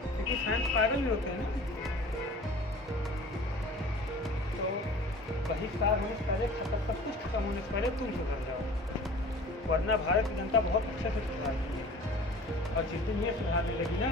क्योंकि फैंस पागल भी होते हैं ना। तो बहिष्कार होने से पहले, सब कुछ खत्म होने से पहले तुम सुधर जाओ, वरना भारत की जनता बहुत अच्छे से सुधारती है। और जिस दिन ये सुधारने लगी ना,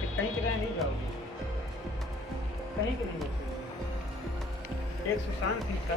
कि कहीं के नहीं जाओगे, कहीं के नहीं जाओगे। एक सुशांत सिंह था,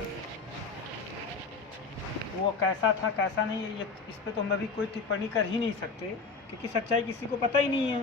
वो कैसा था कैसा नहीं है, ये इस पर तो हम अभी कोई टिप्पणी कर ही नहीं सकते, क्योंकि सच्चाई किसी को पता ही नहीं है।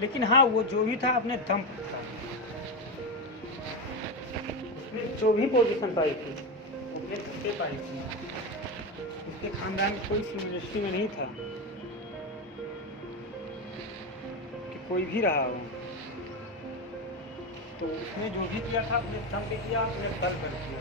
लेकिन हाँ, वो जो भी था अपने दम पर था, उसने जो भी पोजीशन पाई थी वो अपने दम पे पाई थी। उसके खानदान में कोई फिल्म इंडस्ट्री में नहीं था कि कोई भी रहा हो, तो उसने जो भी किया था अपने दम पे किया, अपने बल पर किया।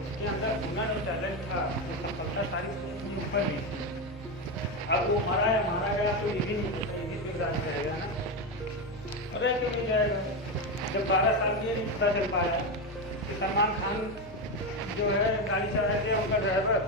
उसके अंदर हुनर और टैलेंट था, सफलता सारी उसके ऊपर नहीं थी। अब वो मरा है, मारा गया, तो ये भी नहीं होता, ये भी बेकार रहेगा ना। अरे क्यों नहीं जाएगा? जब 12 साल की नहीं पता चल पाया कि सलमान खान जो है गाड़ी चला रहे थे, उनका ड्राइवर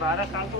12 साल तो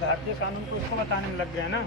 भारतीय कानून को उसको बताने में लग गया ना,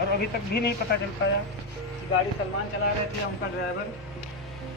और अभी तक भी नहीं पता चल पाया कि गाड़ी सलमान चला रहे थे या उनका ड्राइवर।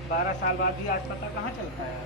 12 साल बाद भी आज पता कहाँ चल पाया?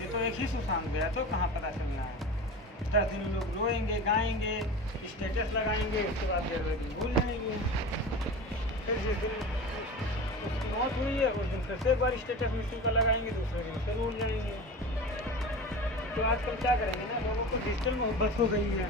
ये तो एक ही सुशांत गया, तो कहाँ पता चलना है? 10 दिन लोग रोएंगे, गाएंगे, स्टेटस लगाएंगे, उसके बाद 11वें दिन भूल जाएंगे। फिर जिस दिन उसकी मौत हुई है उस दिन फिर से एक बार स्टेटस मिसिंग का लगाएंगे, दूसरे दिन फिर भूल जाएंगे। तो आजकल क्या करेंगे ना, लोगों को डिजिटल मोहब्बत हो गई है,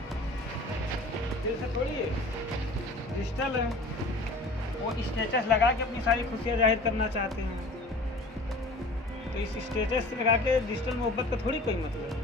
दिल से थोड़ी है, डिजिटल है। वो स्टेटस लगा के अपनी सारी खुशियाँ जाहिर करना चाहते हैं, तो इस स्टेटस लगा के डिजिटल मोहब्बत का थोड़ी कोई मतलब है।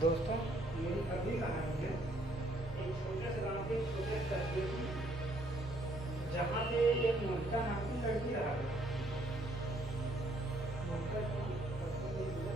दोस्तों, मेरी अगली कहानी है एक छोटे से गाँव के छोटे से कस्बे की, जहाँ पे एक मोनिका नाम की लड़की रहा करती थी। मोनिका को बचपन में ही मिला,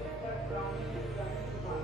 उसका ग्रामीण की दुकान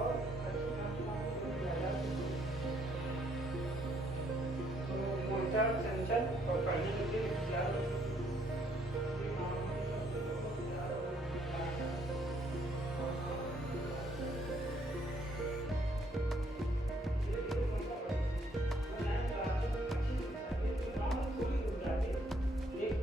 और अच्छी नाम की ज़्यादा। तो मोनिका चंचल और पढ़ने के लिए विद्यालय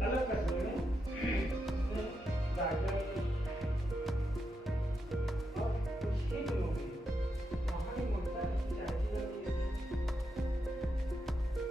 अलग कस्बे में उसने गार्डन और कुछ ही दिनों में वहाँ की मुद्दा चाहती है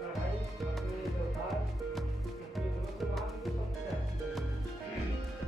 पढ़ाई, अपने व्यवहार, अपने दोस्त से वहाँ की सब चाहती है।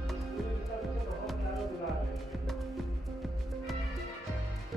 स्कूल में सबसे बहुत ज़्यादा बुला रहे थे।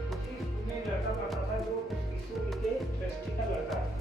उसी स्कूल में लड़का पढ़ता था जो उस स्कूल के ट्रस्टी का लड़का था।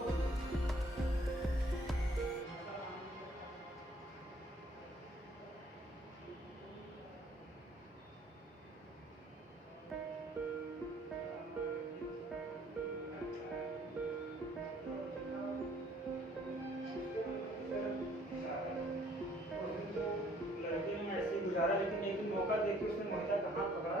गुजारा, लेकिन एक दिन मौका देके उसने मोहिता का हाथ पकड़ा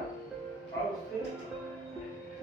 और उससे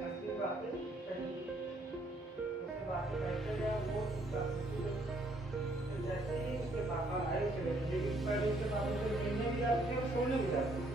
असली बातें कही, उससे बातें करते गया। वो जैसे ही उसके पापा आए थे, लेकिन पहले उसके पापा को मिलने भी आते थे और छोड़ने भी जाते थे।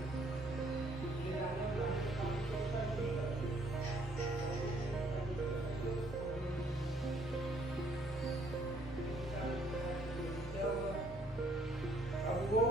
अब वो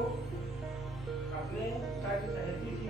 अपने पिता की सहेली थी,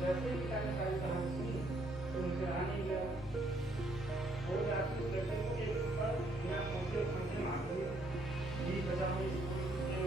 जैसे पिता की सारी कहानी सुनी तो उनसे रहा नहीं गया। वो जाती उस लड़के को एक नंबर बिना सोचे समझे मारती है जी बचाओ स्कूल के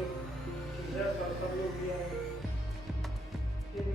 टीचर सब लोग भी आए फिर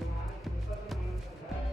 हमारे प्रिंसिपल ने मना कर रहा है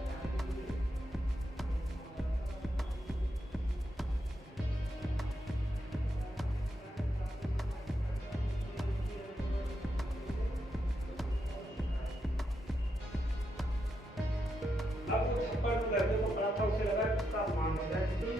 अब वो छप्पर में लड़के को पड़ा था उसे लगा कि उसका अपमान हो गया क्योंकि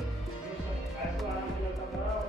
ऐसे आराम से लड़का पड़ा और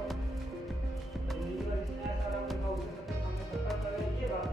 जिंदगी में जिसने ऐसा आराम देखा उसे सबके सामने छप्पर कर रहे ये बात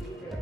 ठीक है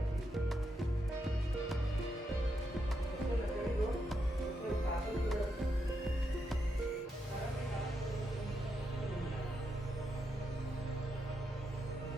उससे लड़के जो उससे काफी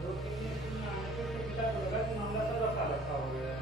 दो तीन दिन स्कूल में आने के पिता को लगा कि मामला सब रखा रखा हो गया है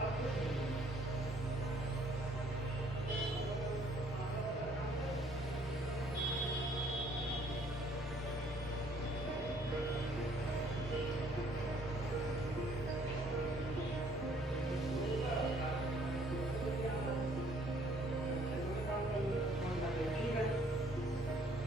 अब कुछ नहीं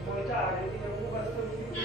मोर्चा आ गई थी वो बस तो मिली थी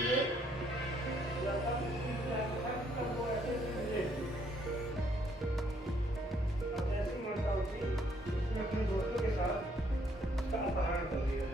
लड़का तब वो ऐसे मिले अब जैसे मोर्चा उठी उसने अपने दोस्तों के साथ उसका अपहरण कर दिया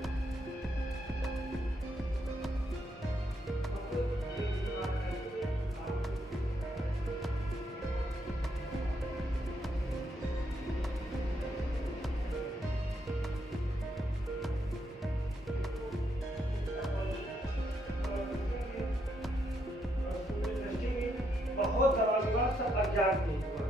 बहुत सवाल विवाद सब अज्ञात नहीं हुआ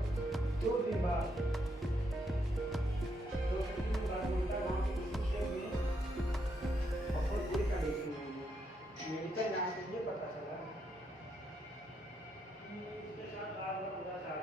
2 दिन बाद 2 दिन बाद उनका गाँव के किसी खेत में बहुत बुरी कंडीशन हुई है मेडिकल जांच से ये पता चला कि उसके साथ बार बार अत्याचार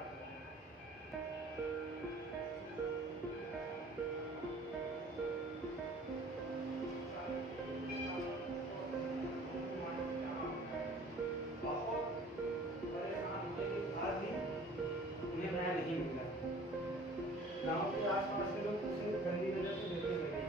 गाँव के आसपास के लोग उसे गंदी नजर से देखने लगे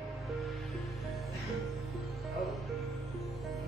और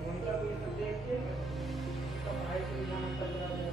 मोनिका को ये सब देख के उसका पढ़ाई से रुझान उतर चला गया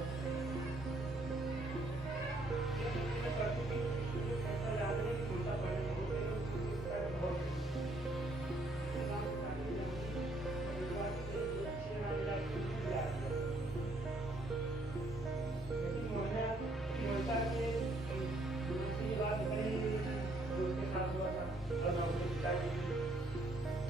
करती थी ऐसा याद नहीं कि मोनिका पढ़ने में बहुत मोनिका के उसके साथ हुआ था और मैं उसके पिताजी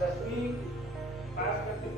10वीं पास करते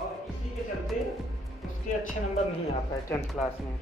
और इसी के चलते उसके अच्छे नंबर नहीं आ पाए 10th क्लास में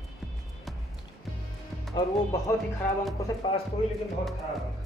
और वो बहुत ही खराब अंकों से पास तो हुई लेकिन बहुत खराब अंक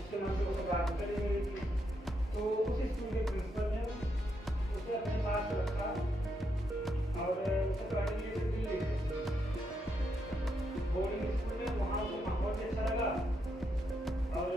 उसके मन से वो बात करी गई थी तो उसी स्कूल के प्रिंसिपल ने उसे अपने पास रखा और उसे पढ़ाने के लिए दिल्ली भेज बोर्डिंग स्कूल में वहाँ उसको माहौल भी अच्छा लगा और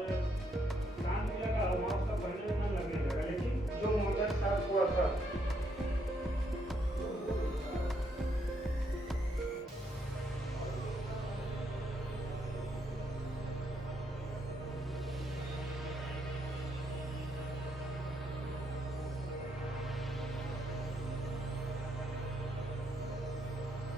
शांत भी लगा और वहाँ उसका पढ़ने में मन लगने लगा लेकिन जो मोटर साथ हुआ था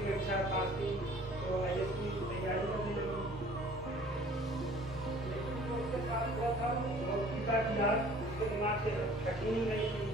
परीक्षा पास की तो IAS की तैयारी करने लगी लेकिन उसके साथ हुआ था पिता की याद उसके दिमाग से हटी नहीं रही थी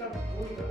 सब भूल कर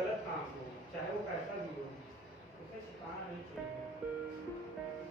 गलत काम हो, चाहे वो कैसा भी हो, उसे छिपाना नहीं चाहिए,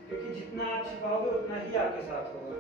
क्योंकि जितना आप छिपाओगे उतना ही आपके साथ होगा।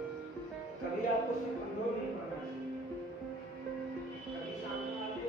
कभी आपको उसे कंट्रोल नहीं करना चाहिए। कभी सामने वाले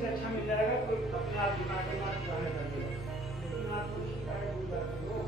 अच्छा मिल जाएगा, कोई अपने आप दिमाग के मार जाने लगेगा। लेकिन आप कोई शिकायत भूल जाते हो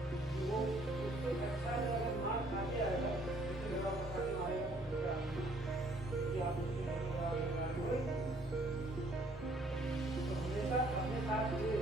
कि वो उससे अच्छा है, अगर मार खाते आएगा उससे जगह पकड़ के मारेगा तो क्या कि आप उसके तो हमेशा अपने साथ ये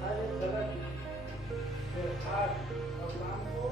हर एक गलत व्यवहार और काम को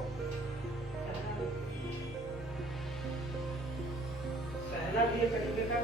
सहना भी एक तरीके का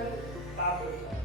पाप होता है।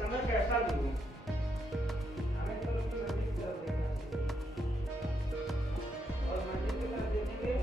समय कैसा भी हो, हमें तो अपनी मंजिल की तरफ देखना चाहिए, और मंजिल की तरफ देखेंगे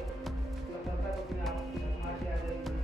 सफलता को अपने आप चकमा के आ जाएगी।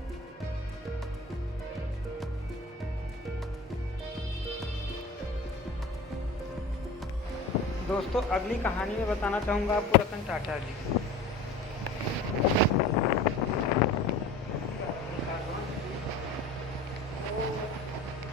दोस्तों, अगली कहानी में बताना चाहूँगा आपको रतन टाटा जी की।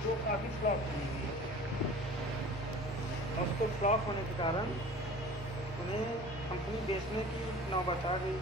वो काफ़ी फ्लॉप हुई थी, और उसको फ्लॉप होने के कारण उन्हें कंपनी बेचने की नौबत आ गई।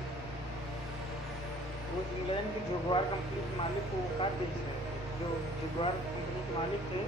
वो इंग्लैंड के जगुआर कंपनी के मालिक को वो कार बेच रहे थे, जो जगुआर कंपनी के मालिक थे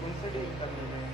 उनसे डील करने लगे।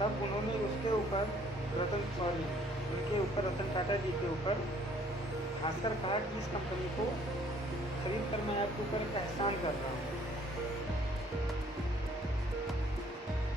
तब उन्होंने उसके ऊपर उनके ऊपर रतन टाटा जी के ऊपर हंसकर कहा कि इस कंपनी को खरीद कर मैं आपके ऊपर एक एहसान कर रहा हूँ।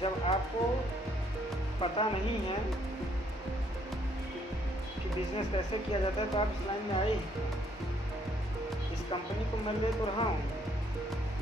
जब आपको पता नहीं है कि बिजनेस कैसे किया जाता है तो आप इस लाइन में आए। इस कंपनी को मैं ले तो रहा हूँ,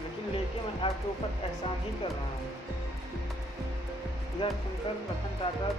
लेकिन लेके मैं आपके ऊपर एहसान ही कर रहा हूँ। यह सुनकर रतन टाटा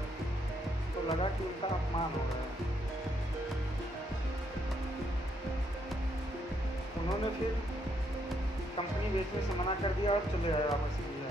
को लगा कि उनका अपमान हो गया। उन्होंने फिर कंपनी बेचने से मना कर दिया और चले आए वापस इंडिया,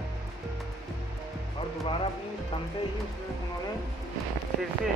और दोबारा अपनी दम पे ही उन्होंने फिर से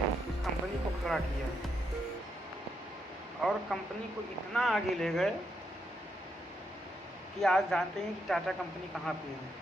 कंपनी को खड़ा किया और कंपनी को इतना आगे ले गए कि आज जानते हैं कि टाटा कंपनी कहाँ पे है।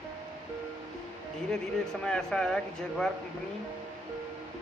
धीरे धीरे एक समय ऐसा आया कि जगुआर कंपनी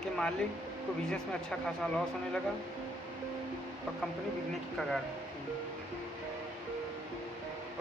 के मालिक को बिजनेस में अच्छा खासा लॉस होने लगा और कंपनी बिकने की कगार थी।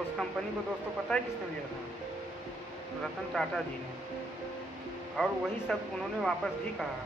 उस कंपनी को दोस्तों पता है किसने लिया था? रतन टाटा जी ने। और वही सब उन्होंने वापस भी कहा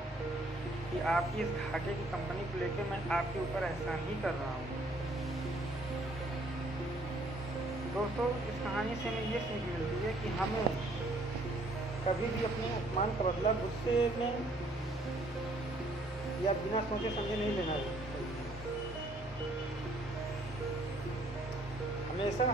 कि आपकी इस घाटे की कंपनी को लेकर मैं आपके ऊपर एहसान ही कर रहा हूँ। दोस्तों, इस कहानी से हमें ये सीख मिलती है कि हमें कभी भी अपने अपमान का बदला गुस्से में या बिना सोचे समझे नहीं लेना चाहिए। हमेशा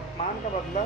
अपमान का बदला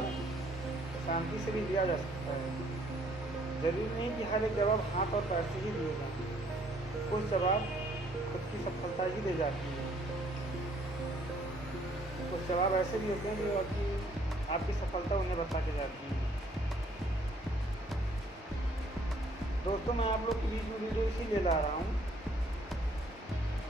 शांति से भी लिया जा सकता है। जरूरी नहीं कि हर एक जवाब हाथ और पैर से ही दिए जाए। कुछ जवाब खुद की सफलता ही दे जाती है। कुछ जवाब ऐसे भी होते हैं जो आपकी सफलता उन्हें बता के जाती है। दोस्तों, मैं आप लोग के बीच में वीडियो इसीलिए ला रहा हूँ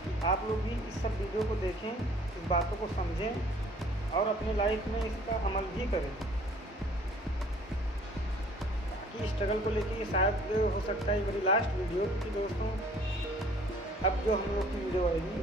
कि आप लोग भी इस सब वीडियो को देखें, इस बातों को समझें और अपने लाइफ में इसका अमल भी करें। कि स्ट्रगल को लेके शायद हो सकता है मेरी लास्ट वीडियो, क्योंकि दोस्तों अब जो हम लोग की वीडियो आएगी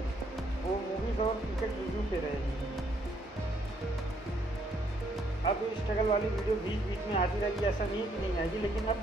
वो मूवीज़ और क्रिकेट रिव्यू पे रहेगी। अब स्ट्रगल वाली वीडियो बीच बीच में आती रहेगी, ऐसा नहीं कि नहीं आएगी, लेकिन अब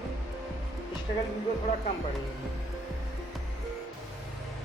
स्ट्रगल वीडियो थोड़ा कम पड़ेगी।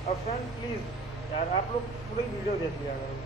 और फ्रेंड प्लीज़ यार, आप लोग पूरी वीडियो देख लिया करो।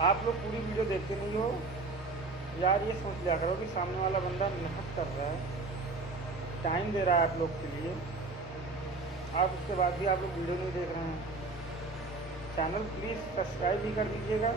आप लोग पूरी वीडियो देखते नहीं हो यार, ये सोच लिया करो कि सामने वाला बंदा मेहनत कर रहा है, टाइम दे रहा है आप लोग के लिए, आप उसके बाद भी आप लोग वीडियो नहीं देख रहे हैं। चैनल प्लीज़ सब्सक्राइब भी कर दीजिएगा,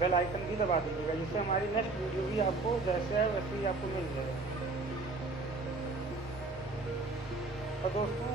बेल आइकन भी दबा दीजिएगा, जिससे हमारी नेक्स्ट वीडियो भी आपको जैसे है वैसे ही आपको मिल जाएगा। और दोस्तों,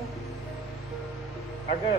अगर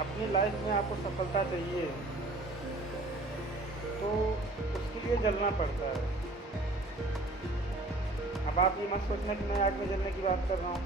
अपनी लाइफ में आपको सफलता चाहिए तो उसके लिए जलना पड़ता है। अब आप ये मत सोचना कि मैं आग में जलने की बात कर रहा हूँ।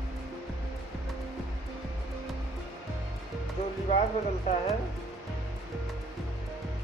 जो लिबास बदलता है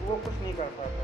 वो कुछ नहीं कर पाता।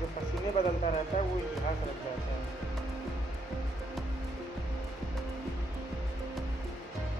जो पसीने बदलता रहता है वो इतिहास रख जाता है।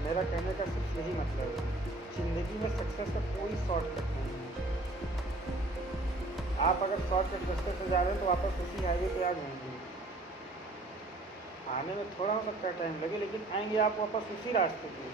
मेरा कहने का सिर्फ यही मतलब है, जिंदगी में सक्सेस का कोई शॉर्टकट नहीं है। आप अगर शॉर्टकट रास्ते से जा रहे हैं तो वापस उसी हाईवे पे आ जाएंगे। आने में थोड़ा हो सकता है टाइम लगे, लेकिन आएंगे आप वापस उसी रास्ते पे।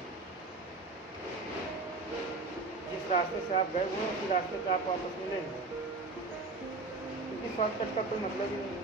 जिस रास्ते से आप गए हुए हैं उसी रास्ते पे आप वापस मिलेंगे, क्योंकि शॉर्टकट का कोई मतलब ही नहीं है।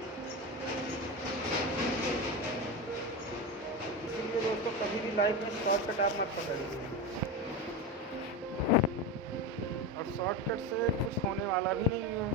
इसीलिए दोस्तों, कभी भी लाइफ में शॉर्टकट आप मत पकड़िए, और शॉर्टकट से कुछ होने वाला भी नहीं है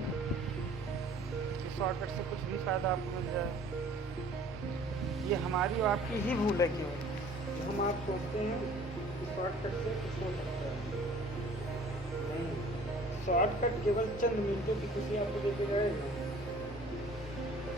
कि शॉर्टकट से कुछ भी फ़ायदा आपको मिल जाए। ये हमारी और आपकी ही भूल है क्यों हम आप सोचते हैं कि शॉर्टकट से कुछ हो सकता है। नहीं, शॉर्टकट केवल चंद मिनटों की खुशी आपको देके जाएगा,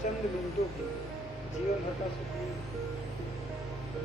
चंद मिनटों की। जीवन भर का सुख नहीं।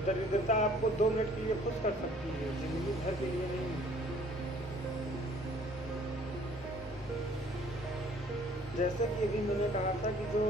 दरिद्रता आपको 2 मिनट के लिए खुश कर सकती है, जिंदगी भर के लिए नहीं। जैसे कि अभी मैंने कहा था कि जो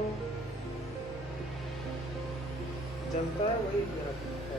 जलता है वही जलता है।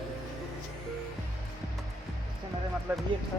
इससे मेरा मतलब ये था,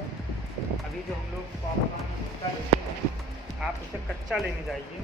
अभी जो हम लोग पॉपकॉर्न कर रहे हैं, आप उसे कच्चा लेने जाइए।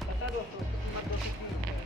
पता दोस्तों उसकी कीमत 2 होता है।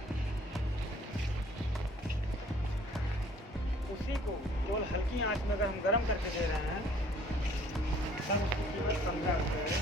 उसी को केवल हल्की आंच में अगर हम गर्म करके दे रहे हैं तब उसकी कीमत 15 रुपये है।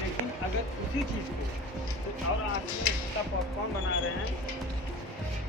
लेकिन अगर उसी चीज़ को कुछ और आंच में उसका पॉपकॉर्न बना रहे हैं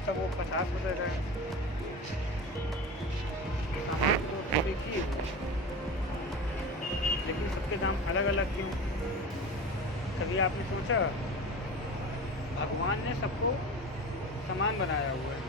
तब वो 50 रुपये का है। सामान तो एक ही है, लेकिन सबके दाम अलग अलग क्यों? कभी आपने सोचा, भगवान ने सबको समान बनाया हुआ है,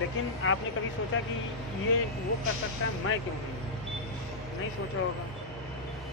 लेकिन आपने कभी सोचा कि ये वो कर सकता है, मैं क्यों नहीं सोचा होगा,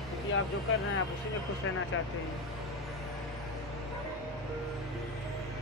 क्योंकि आप जो कर रहे हैं आप उसी में खुश रहना चाहते हैं।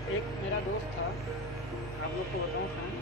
एक मेरा दोस्त था, आप लोग को बताऊँ फ्रेंड,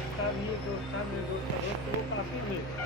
उसका भी एक दोस्त था, मेरे दोस्त का दोस्त, वो काफ़ी अमीर था।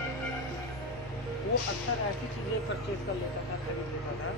वो अक्सर ऐसी चीज़ें परचेज कर लेता था, खरीद लेता था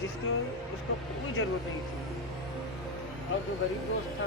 जिसके उसको कोई ज़रूरत नहीं थी। और जो गरीब दोस्त था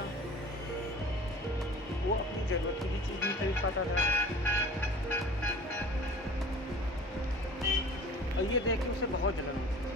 वो अपनी ज़रूरत की भी चीज़ नहीं खरीद पाता था। और ये देख के उसे बहुत जलन होती थी।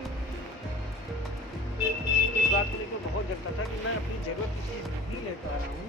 इस बात को लेकर बहुत जलता था कि मैं अपनी ज़रूरत की चीज़ नहीं ले पा रहा हूँ,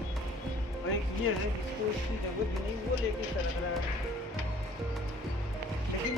और एक ये है जिसको इसकी ज़रूरत भी नहीं वो लेके कर रहा है। लेकिन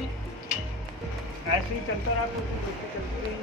ऐसे ही चलता रहा तो उसकी चलती रही।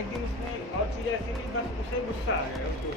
एक दिन उसने और चीज़ ऐसी ली, बस उसे गुस्सा आ गया उसको,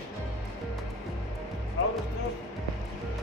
और उसने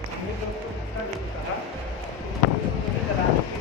अपने दोस्त को गुस्सा नहीं कहा कि जलाने की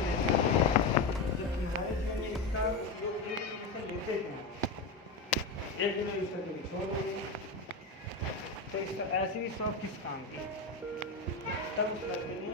जब तुम्हारे जीवन में इसका उपयोग इसे लेते थे, एक दिन में उसका कभी छोड़ दिए तो इसका ऐसी भी शौक किस काम की। तब उस लड़के ने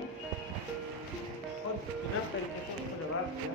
बहुत विनम्र तरीके से उसको जवाब दिया,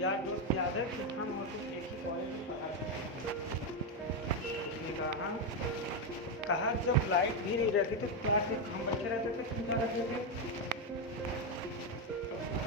यार दोस्त याद है कि हम और तुम एक ही कॉलेज में पढ़ा करते थे। उसने कहा जब लाइट भी नहीं रहती तो क्लास में हम बच्चे रहते थे, क्यों क्या करते थे?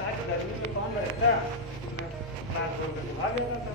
आज गर्मी में कौन रहता, मैं क्लास छोड़ कर भाग जाता था,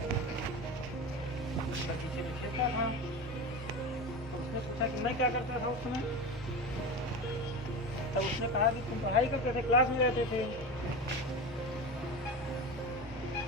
बगीचे में खेलता था। उसने पूछा कि मैं क्या करता था उस समय, तब उसने कहा कि तुम पढ़ाई करते थे, क्लास में रहते थे।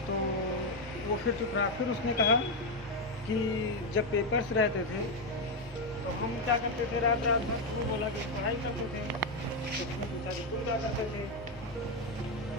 तो वो फिर चुप रहा। फिर उसने कहा कि जब पेपर्स रहते थे तो हम क्या करते थे रात रात भर। वो बोला कि पढ़ाई करते थे। तो उसने पूछा कि तुम क्या करते थे?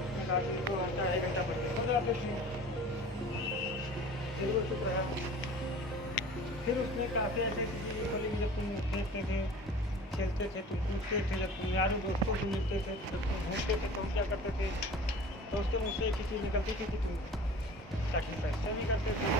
उसने कहा कि 2 घंटा 1 घंटा पढ़ते हो जाते थे। फिर वो चुप रहा। फिर उसने काफ़ी ऐसे चीज़ें बोली, जब तुम देखते थे, खेलते थे, तुम पूछते थे, जब तुम यारों दोस्तों से मिलते थे, जब तुम घूमते थे तो क्या करते थे, तो उसके मुँह से एक ही चीज़ निकलती थी कि तुम ताकि पैसा नहीं करते थे,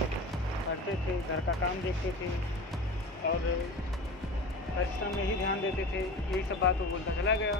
पढ़ते थे, घर का काम देखते थे और परिश्रम में ही ध्यान देते थे। यही सब बात वो बोलता चला गया।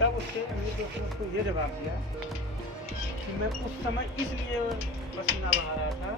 तब उसके मेरे दोस्त ने उसको ये जवाब दिया कि मैं उस समय इसलिए पसीना बहा रहा था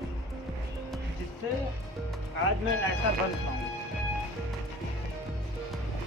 जिससे आज मैं ऐसा बन पाऊँ।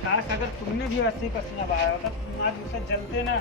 काश अगर तुमने भी ऐसे ही पसीना बहाया होता तो तुम आज मुझसे जलते ना,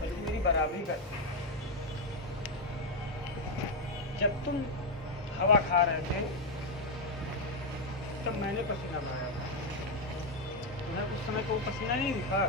बल्कि मेरी बराबरी करते। जब तुम हवा खा रहे थे तब मैंने पसीना बहाया था, तुम्हें उस समय को पसीना नहीं दिखा।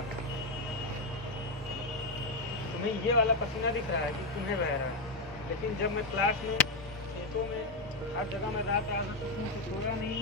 तुम्हें ये वाला पसीना दिख रहा है कि तुम्हें बह रहा है, लेकिन जब मैं क्लास में, खेतों में, हर जगह में रात रात भर तुमने कुछ सोया नहीं,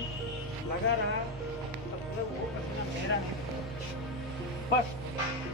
लगा रहा, तब तुम्हें वो पसीना मेरा नहीं। बस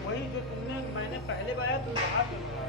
वही जो तुमने मैंने पहले बहाया तुम बहा तो रहा,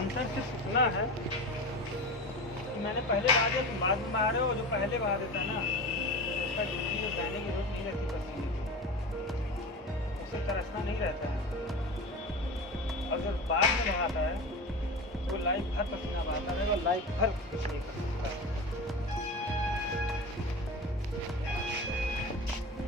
अंतर सिर्फ इतना है कि मैंने पहले बहा दिया, तुम बाद में बहा रहे हो। जो पहले बहा देता है ना उसका जिंदगी में बहने की जरूरत नहीं रहती, पसीने उसे तरसना नहीं रहता है। और जब बाद में बहाता है वो लाइफ भर पसीना बहाता है, वो लाइफ भर कुछ नहीं कर सकता।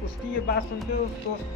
उसकी ये बात सुन के उस दोस्त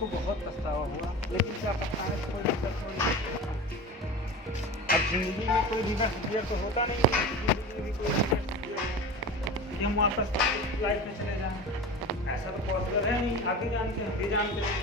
को बहुत पछतावा हुआ, लेकिन क्या पछताने से कोई मतलब अब जिंदगी में कोई रिवर्स गियर तो होता नहीं है। जिंदगी में भी कोई रिवर्स गियर है कि हम वापस लाइफ में चले जाएं, ऐसा तो पॉसिबल है नहीं। आप भी जानते हैं, हम भी जानते हैं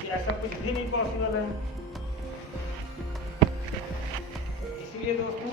कि ऐसा कुछ भी नहीं पॉसिबल है। इसलिए दोस्तों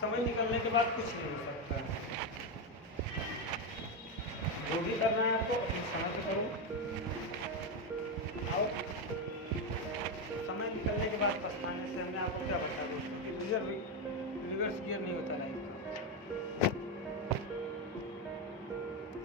समय निकलने के बाद कुछ नहीं हो सकता। जो भी करना है आपको अपने समय से करो, और समय निकलने के बाद पछताने से हमने आपको क्या बताया दोस्तों कि रिवर्स गियर नहीं होता लाइफ का,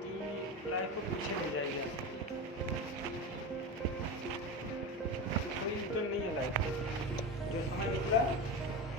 कि लाइफ को पीछे ले जाएगी आपकी। कोई रिटर्न नहीं है लाइफ का। जो समय निकला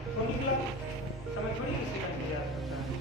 तो निकला, समय थोड़ी किसी का नहीं जा सकता है।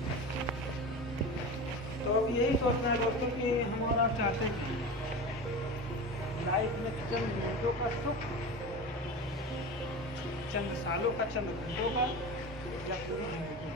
तो अब यही सोचना है दोस्तों कि हम और आप चाहते हैं कि लाइफ में चंद मिनटों का सुख, चंद सालों का, चंद घंटों का, या पूरी जिंदगी।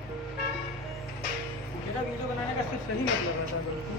मेरा वीडियो बनाने का सिर्फ सही मतलब था दोस्तों,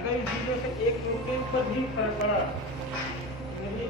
अगर इस वीडियो से एक रुपये पर भी फर्क पड़ा, मेरी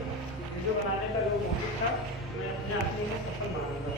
वीडियो बनाने का जो मोटिव था मैं अपने आप में सफल मानूंगा।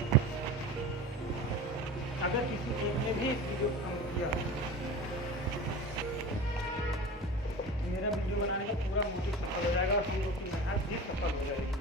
अगर किसी एक ने भी इस वीडियो को कम किया, मेरा वीडियो बनाने का पूरा मोटिव सफल हो जाएगा और वीडियो की मेहनत भी सफल हो जाएगी।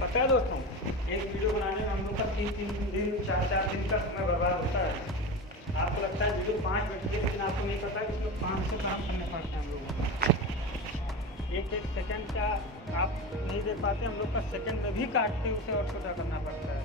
पता है दोस्तों, एक वीडियो बनाने में हम लोग का 3-3 दिन, 4-4 दिन का समय बर्बाद होता है। आपको लगता है वीडियो 5 मिनट की, लेकिन आपको नहीं पता कि उसमें 500 काम करने पड़ते हैं हम लोगों को। एक सेकंड का आप नहीं देख पाते, हम लोग का सेकंड में भी काट के उसे और छोटा करना पड़ता है।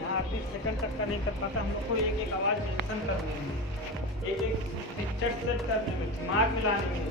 यहाँ आप 20 सेकंड तक का नहीं कर पाता, हम लोग को एक एक आवाज़ मेंशन करने में, एक एक पिक्चर सेट करने में, दिमाग में लाने में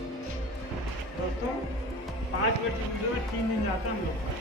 दोस्तों 5 मिनट की वीडियो में 3 दिन जाता है हम लोग का।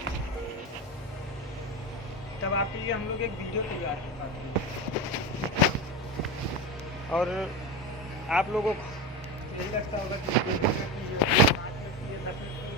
तब आपके लिए हम लोग एक वीडियो तैयार कर पाते हैं। और आप लोगों को यही लगता होगा कि 2 मिनट की 5 मिनट की 10 मिनट की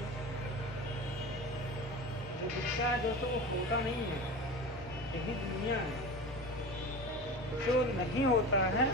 जो दिखता है दोस्तों वो होता नहीं है। यही दुनिया है, जो नहीं होता है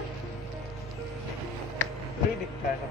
वही दिखता है।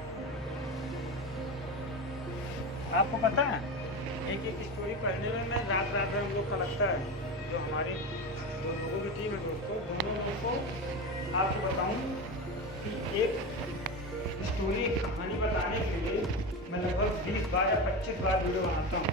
आपको पता है एक एक स्टोरी पढ़ने में मैं रात भर हम लोग का लगता है। जो हमारे 2 लोगों की टीम है दोस्तों, दोनों लोगों को आपको बताऊं कि एक स्टोरी कहानी बताने के लिए मैं लगभग 20 बार या 25 बार वीडियो बनाता हूँ,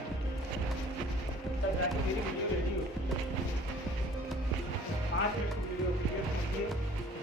तब जाके मेरी वीडियो रेडी होती है। 5 मिनट की वीडियो होती है, इसलिए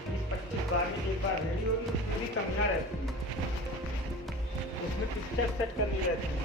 20-25 बार में एक बार रेडी होगी, उसमें भी कमियाँ रहती हैं, उसमें पिक्चर सेट करनी रहती है,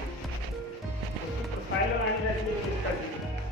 उसकी प्रोफाइल बनानी रहती है, क्लिक करनी,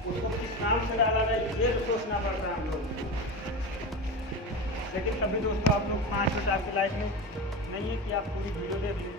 उसको किस नाम से डाला जाए ये तो सोचना पड़ता है हम लोग। लेकिन तभी दोस्तों आप लोग 5 मिनट आपकी लाइफ में नहीं है कि आप पूरी वीडियो देख लें।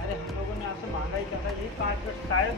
अरे हम लोगों ने आपसे मांगा ही क्या था, यही 5 मिनट, शायद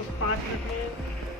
उस 5 मिनट में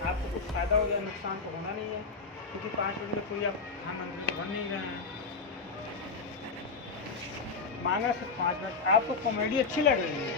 आपको कुछ फ़ायदा हो जाए, नुकसान तो होना नहीं है, क्योंकि 5 मिनट में कोई आप प्रधानमंत्री तो बन नहीं रहे हैं। मांगा सिर्फ 5 मिनट। आपको कॉमेडी अच्छी लग रही है,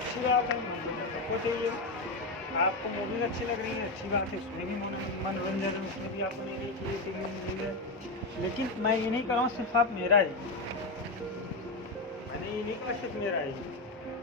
अच्छी बात है, मनोरंजन सबको चाहिए। आपको मूवीज़ अच्छी लग रही है, अच्छी बात है, उसमें भी मनोरंजन है, उसमें भी आपको नहीं चाहिए टी वी मिली है। लेकिन मैं ये नहीं कर रहा हूँ सिर्फ आप मेरा ही, मैंने ये नहीं कहा सिर्फ मेरा ही।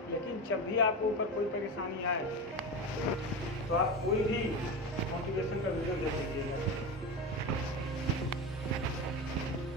लेकिन जब भी आपको ऊपर कोई परेशानी आए तो आप कोई भी मोटिवेशन का वीडियो देख लीजिएगा,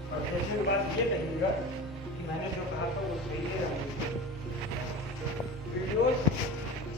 और दूसरी बात ये कहिएगा कि मैंने जो कहा था वो सही है। वीडियोस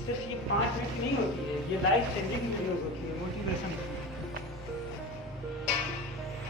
सिर्फ ये 5 मिनट की नहीं होती है, ये लाइफ चेंजिंग वीडियोस होती है, मोटिवेशन की।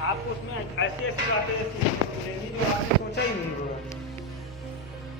आपको उसमें ऐसी ऐसी बातें मिलेंगी जो आपने सोचा ही नहीं होगा।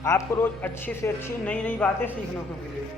आपको रोज अच्छी से अच्छी नई नई बातें सीखने को मिलेगी,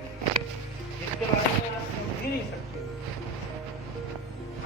जिसके बारे में आप सोच ही नहीं सकते,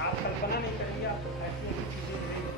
आप कल्पना नहीं करेंगे। आपको ऐसी ऐसी चीज़ें मिलेंगी,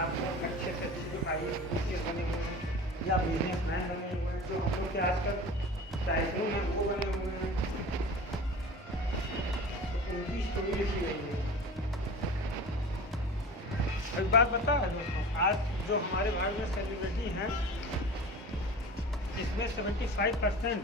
आपको अच्छे से अच्छे जो आईएएस बने हुए हैं या बिजनेसमैन बने हुए हैं, जो हम लोग के आजकल टाइटल में वो बने हुए हैं, तो उनकी स्टोरी लिखी गई है। एक बात बता है दोस्तों, आज जो हमारे भारत में सेलिब्रिटी हैं, इसमें 75%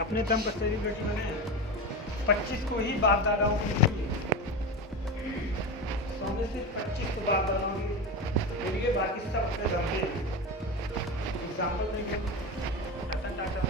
अपने दम पर सेलिब्रिटी बने हैं। 25 को ही बाप दादाओं के लिए, 100 में से 25 को बाप दादाओं के लिए, बाकी सब अपने दम पे। एग्जाम्पल देंगे Ratan Tata,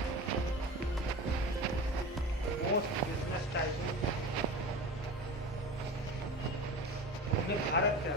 most business tycoon Bharat का।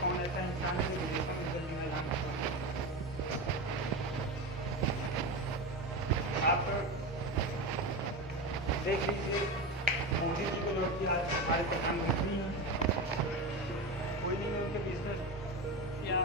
कौन ऐसा इंसान है जो विदेशों में जल्दी में जाना चाहता है? आप देख लीजिए मोदी जी को लोग आज हमारे प्रधानमंत्री हैं, कोई नहीं है उनके बिजनेस या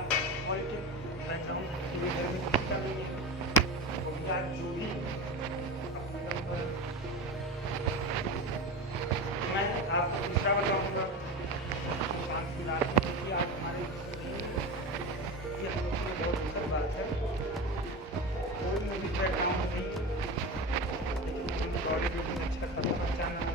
पॉलिटिक्स बैकग्राउंड की वजह में कुछ कर नहीं है, और आज जो भी मैं आपको दूसरा बताऊँगा। आज हमारे ये हम लोग की बहुत दुखद बात है, कोई मूवी बैकग्राउंड नहीं, लेकिन बॉलीवुड में अच्छा खासा चैनल।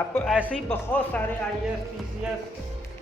आपको ऐसे ही बहुत सारे IAS PCS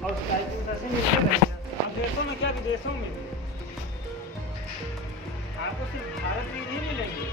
और टाइकून ऐसे मिलते रहेंगे। अब देशों में क्या, विदेशों में भी आपको सिर्फ भारत में नहीं मिलेंगे,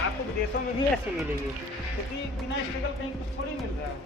आपको विदेशों में भी ऐसे मिलेंगे, क्योंकि बिना स्ट्रगल कहीं कुछ थोड़ी मिल रहा है।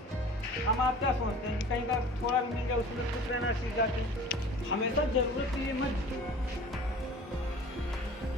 हम आप क्या सोचते हैं कि कहीं का थोड़ा भी मिल जाए उसमें खुश रहना सीख जाते हैं। हमेशा ज़रूरत के लिए मत जियो,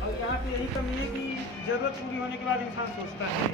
और यहाँ पे यही कमी है कि ज़रूरत पूरी होने के बाद इंसान सोचता है।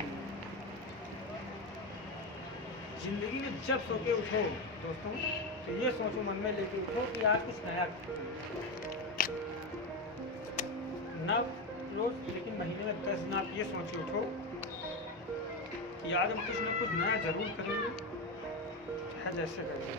ज़िंदगी में जब सो के उठो दोस्तों, तो ये सोचो मन में लेके उठो कि आज कुछ नया ना रोज, लेकिन महीने में 10 दिन आप ये सोच उठो कि आज हम कुछ ना कुछ नया जरूर करेंगे, चाहे जैसे करेंगे।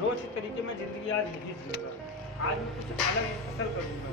रोज इस तरीके में ज़िंदगी आज यही जीऊँगा, आज मैं कुछ अलग फसल करूँगा,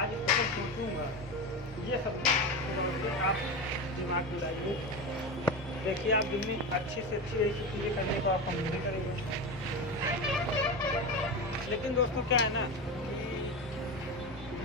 आज इस फसल सोचूँगा। ये सब आप दिमाग में लाइए, देखिए आप दिन में अच्छी से अच्छी ऐसी चीज़ें करने को आप उम्मीद करेंगे। लेकिन दोस्तों क्या है ना,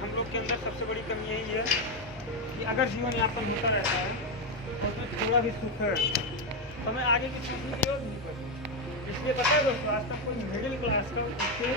हम लोग के अंदर सबसे बड़ी कमी यही है कि अगर जीवन यापन होता रहता है और उसमें थोड़ा भी सुख है तो हमें आगे की सोचने की जरूरत नहीं पड़ती। इसलिए पता है दोस्तों, आज तक कोई मिडिल क्लास का उससे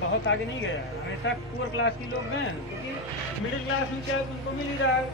बहुत आगे नहीं गया है, हमेशा पुअर क्लास के लोग गए हैं, क्योंकि मिडिल क्लास में क्या उनको मिल ही रहा है,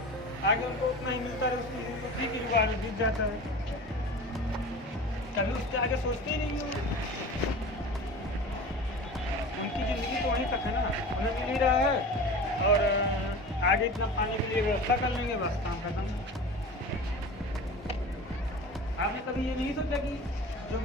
आगे उनको उतना ही मिलता है, उसकी उनको फ्री की रिवाज जीत जाता है, कभी उससे आगे सोचते ही नहीं हो। उनकी ज़िंदगी तो वहीं तक है ना, उन्हें मिल ही रहा है, और आगे इतना पाने के लिए व्यवस्था कर लेंगे, बस काम खत्म। आपने कभी ये नहीं सोचा कि जो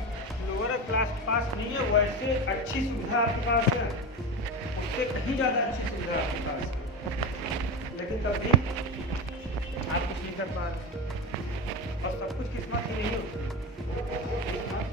लोअर क्लास पास नहीं है वैसे अच्छी सुविधा आपके पास है, उससे कहीं ज़्यादा अच्छी सुविधा आपके पास है, लेकिन तब भी आप कुछ नहीं कर पा रहे, और सब कुछ किस्मत ही नहीं होती। किस्मत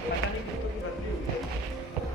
पता नहीं किसको की बदली हुई है,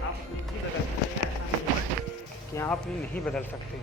आप नहीं बदल सकते, ऐसा नहीं है कि आप अपनी नहीं बदल सकते,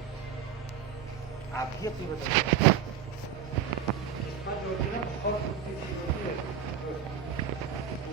आप ही अपनी बदल सकते। किस्मत जो होती है ना, बहुत कुछ चीज़ होती है,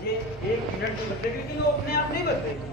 ये 1 मिनट में बदलेगी, लेकिन वो अपने आप नहीं बदलेगी,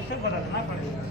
उसे बदलना पड़ेगा।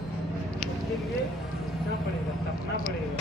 के लिए सोचना पड़ेगा, सपना पड़ेगा,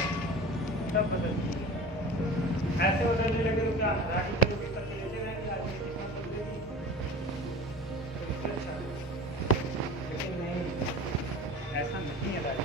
तब बदलती है। ऐसे बदलने लगे तो क्या राखी के बिस्तर पे लेटे रहेंगे, आदमी किस्मत बदलेगी तो इससे अच्छा है। लेकिन नहीं, ऐसा नहीं है लाइफ।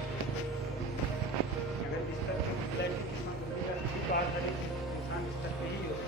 अगर बिस्तर पे लाइफ की किस्मत बदली जा सकती तो आज हर एक इंसान बिस्तर पे ही होगा।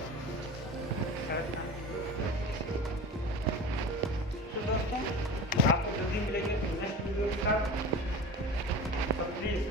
तो दोस्तों, आपको जल्दी मिलेंगे तो नेक्स्ट वीडियो के साथ। तो प्लीज़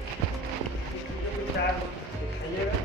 इस वीडियो को प्यार दिखाइएगा।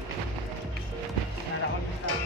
मैं राहुल के साथ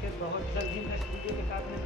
फिर बहुत जल्दी नेक्स्ट वीडियो के साथ में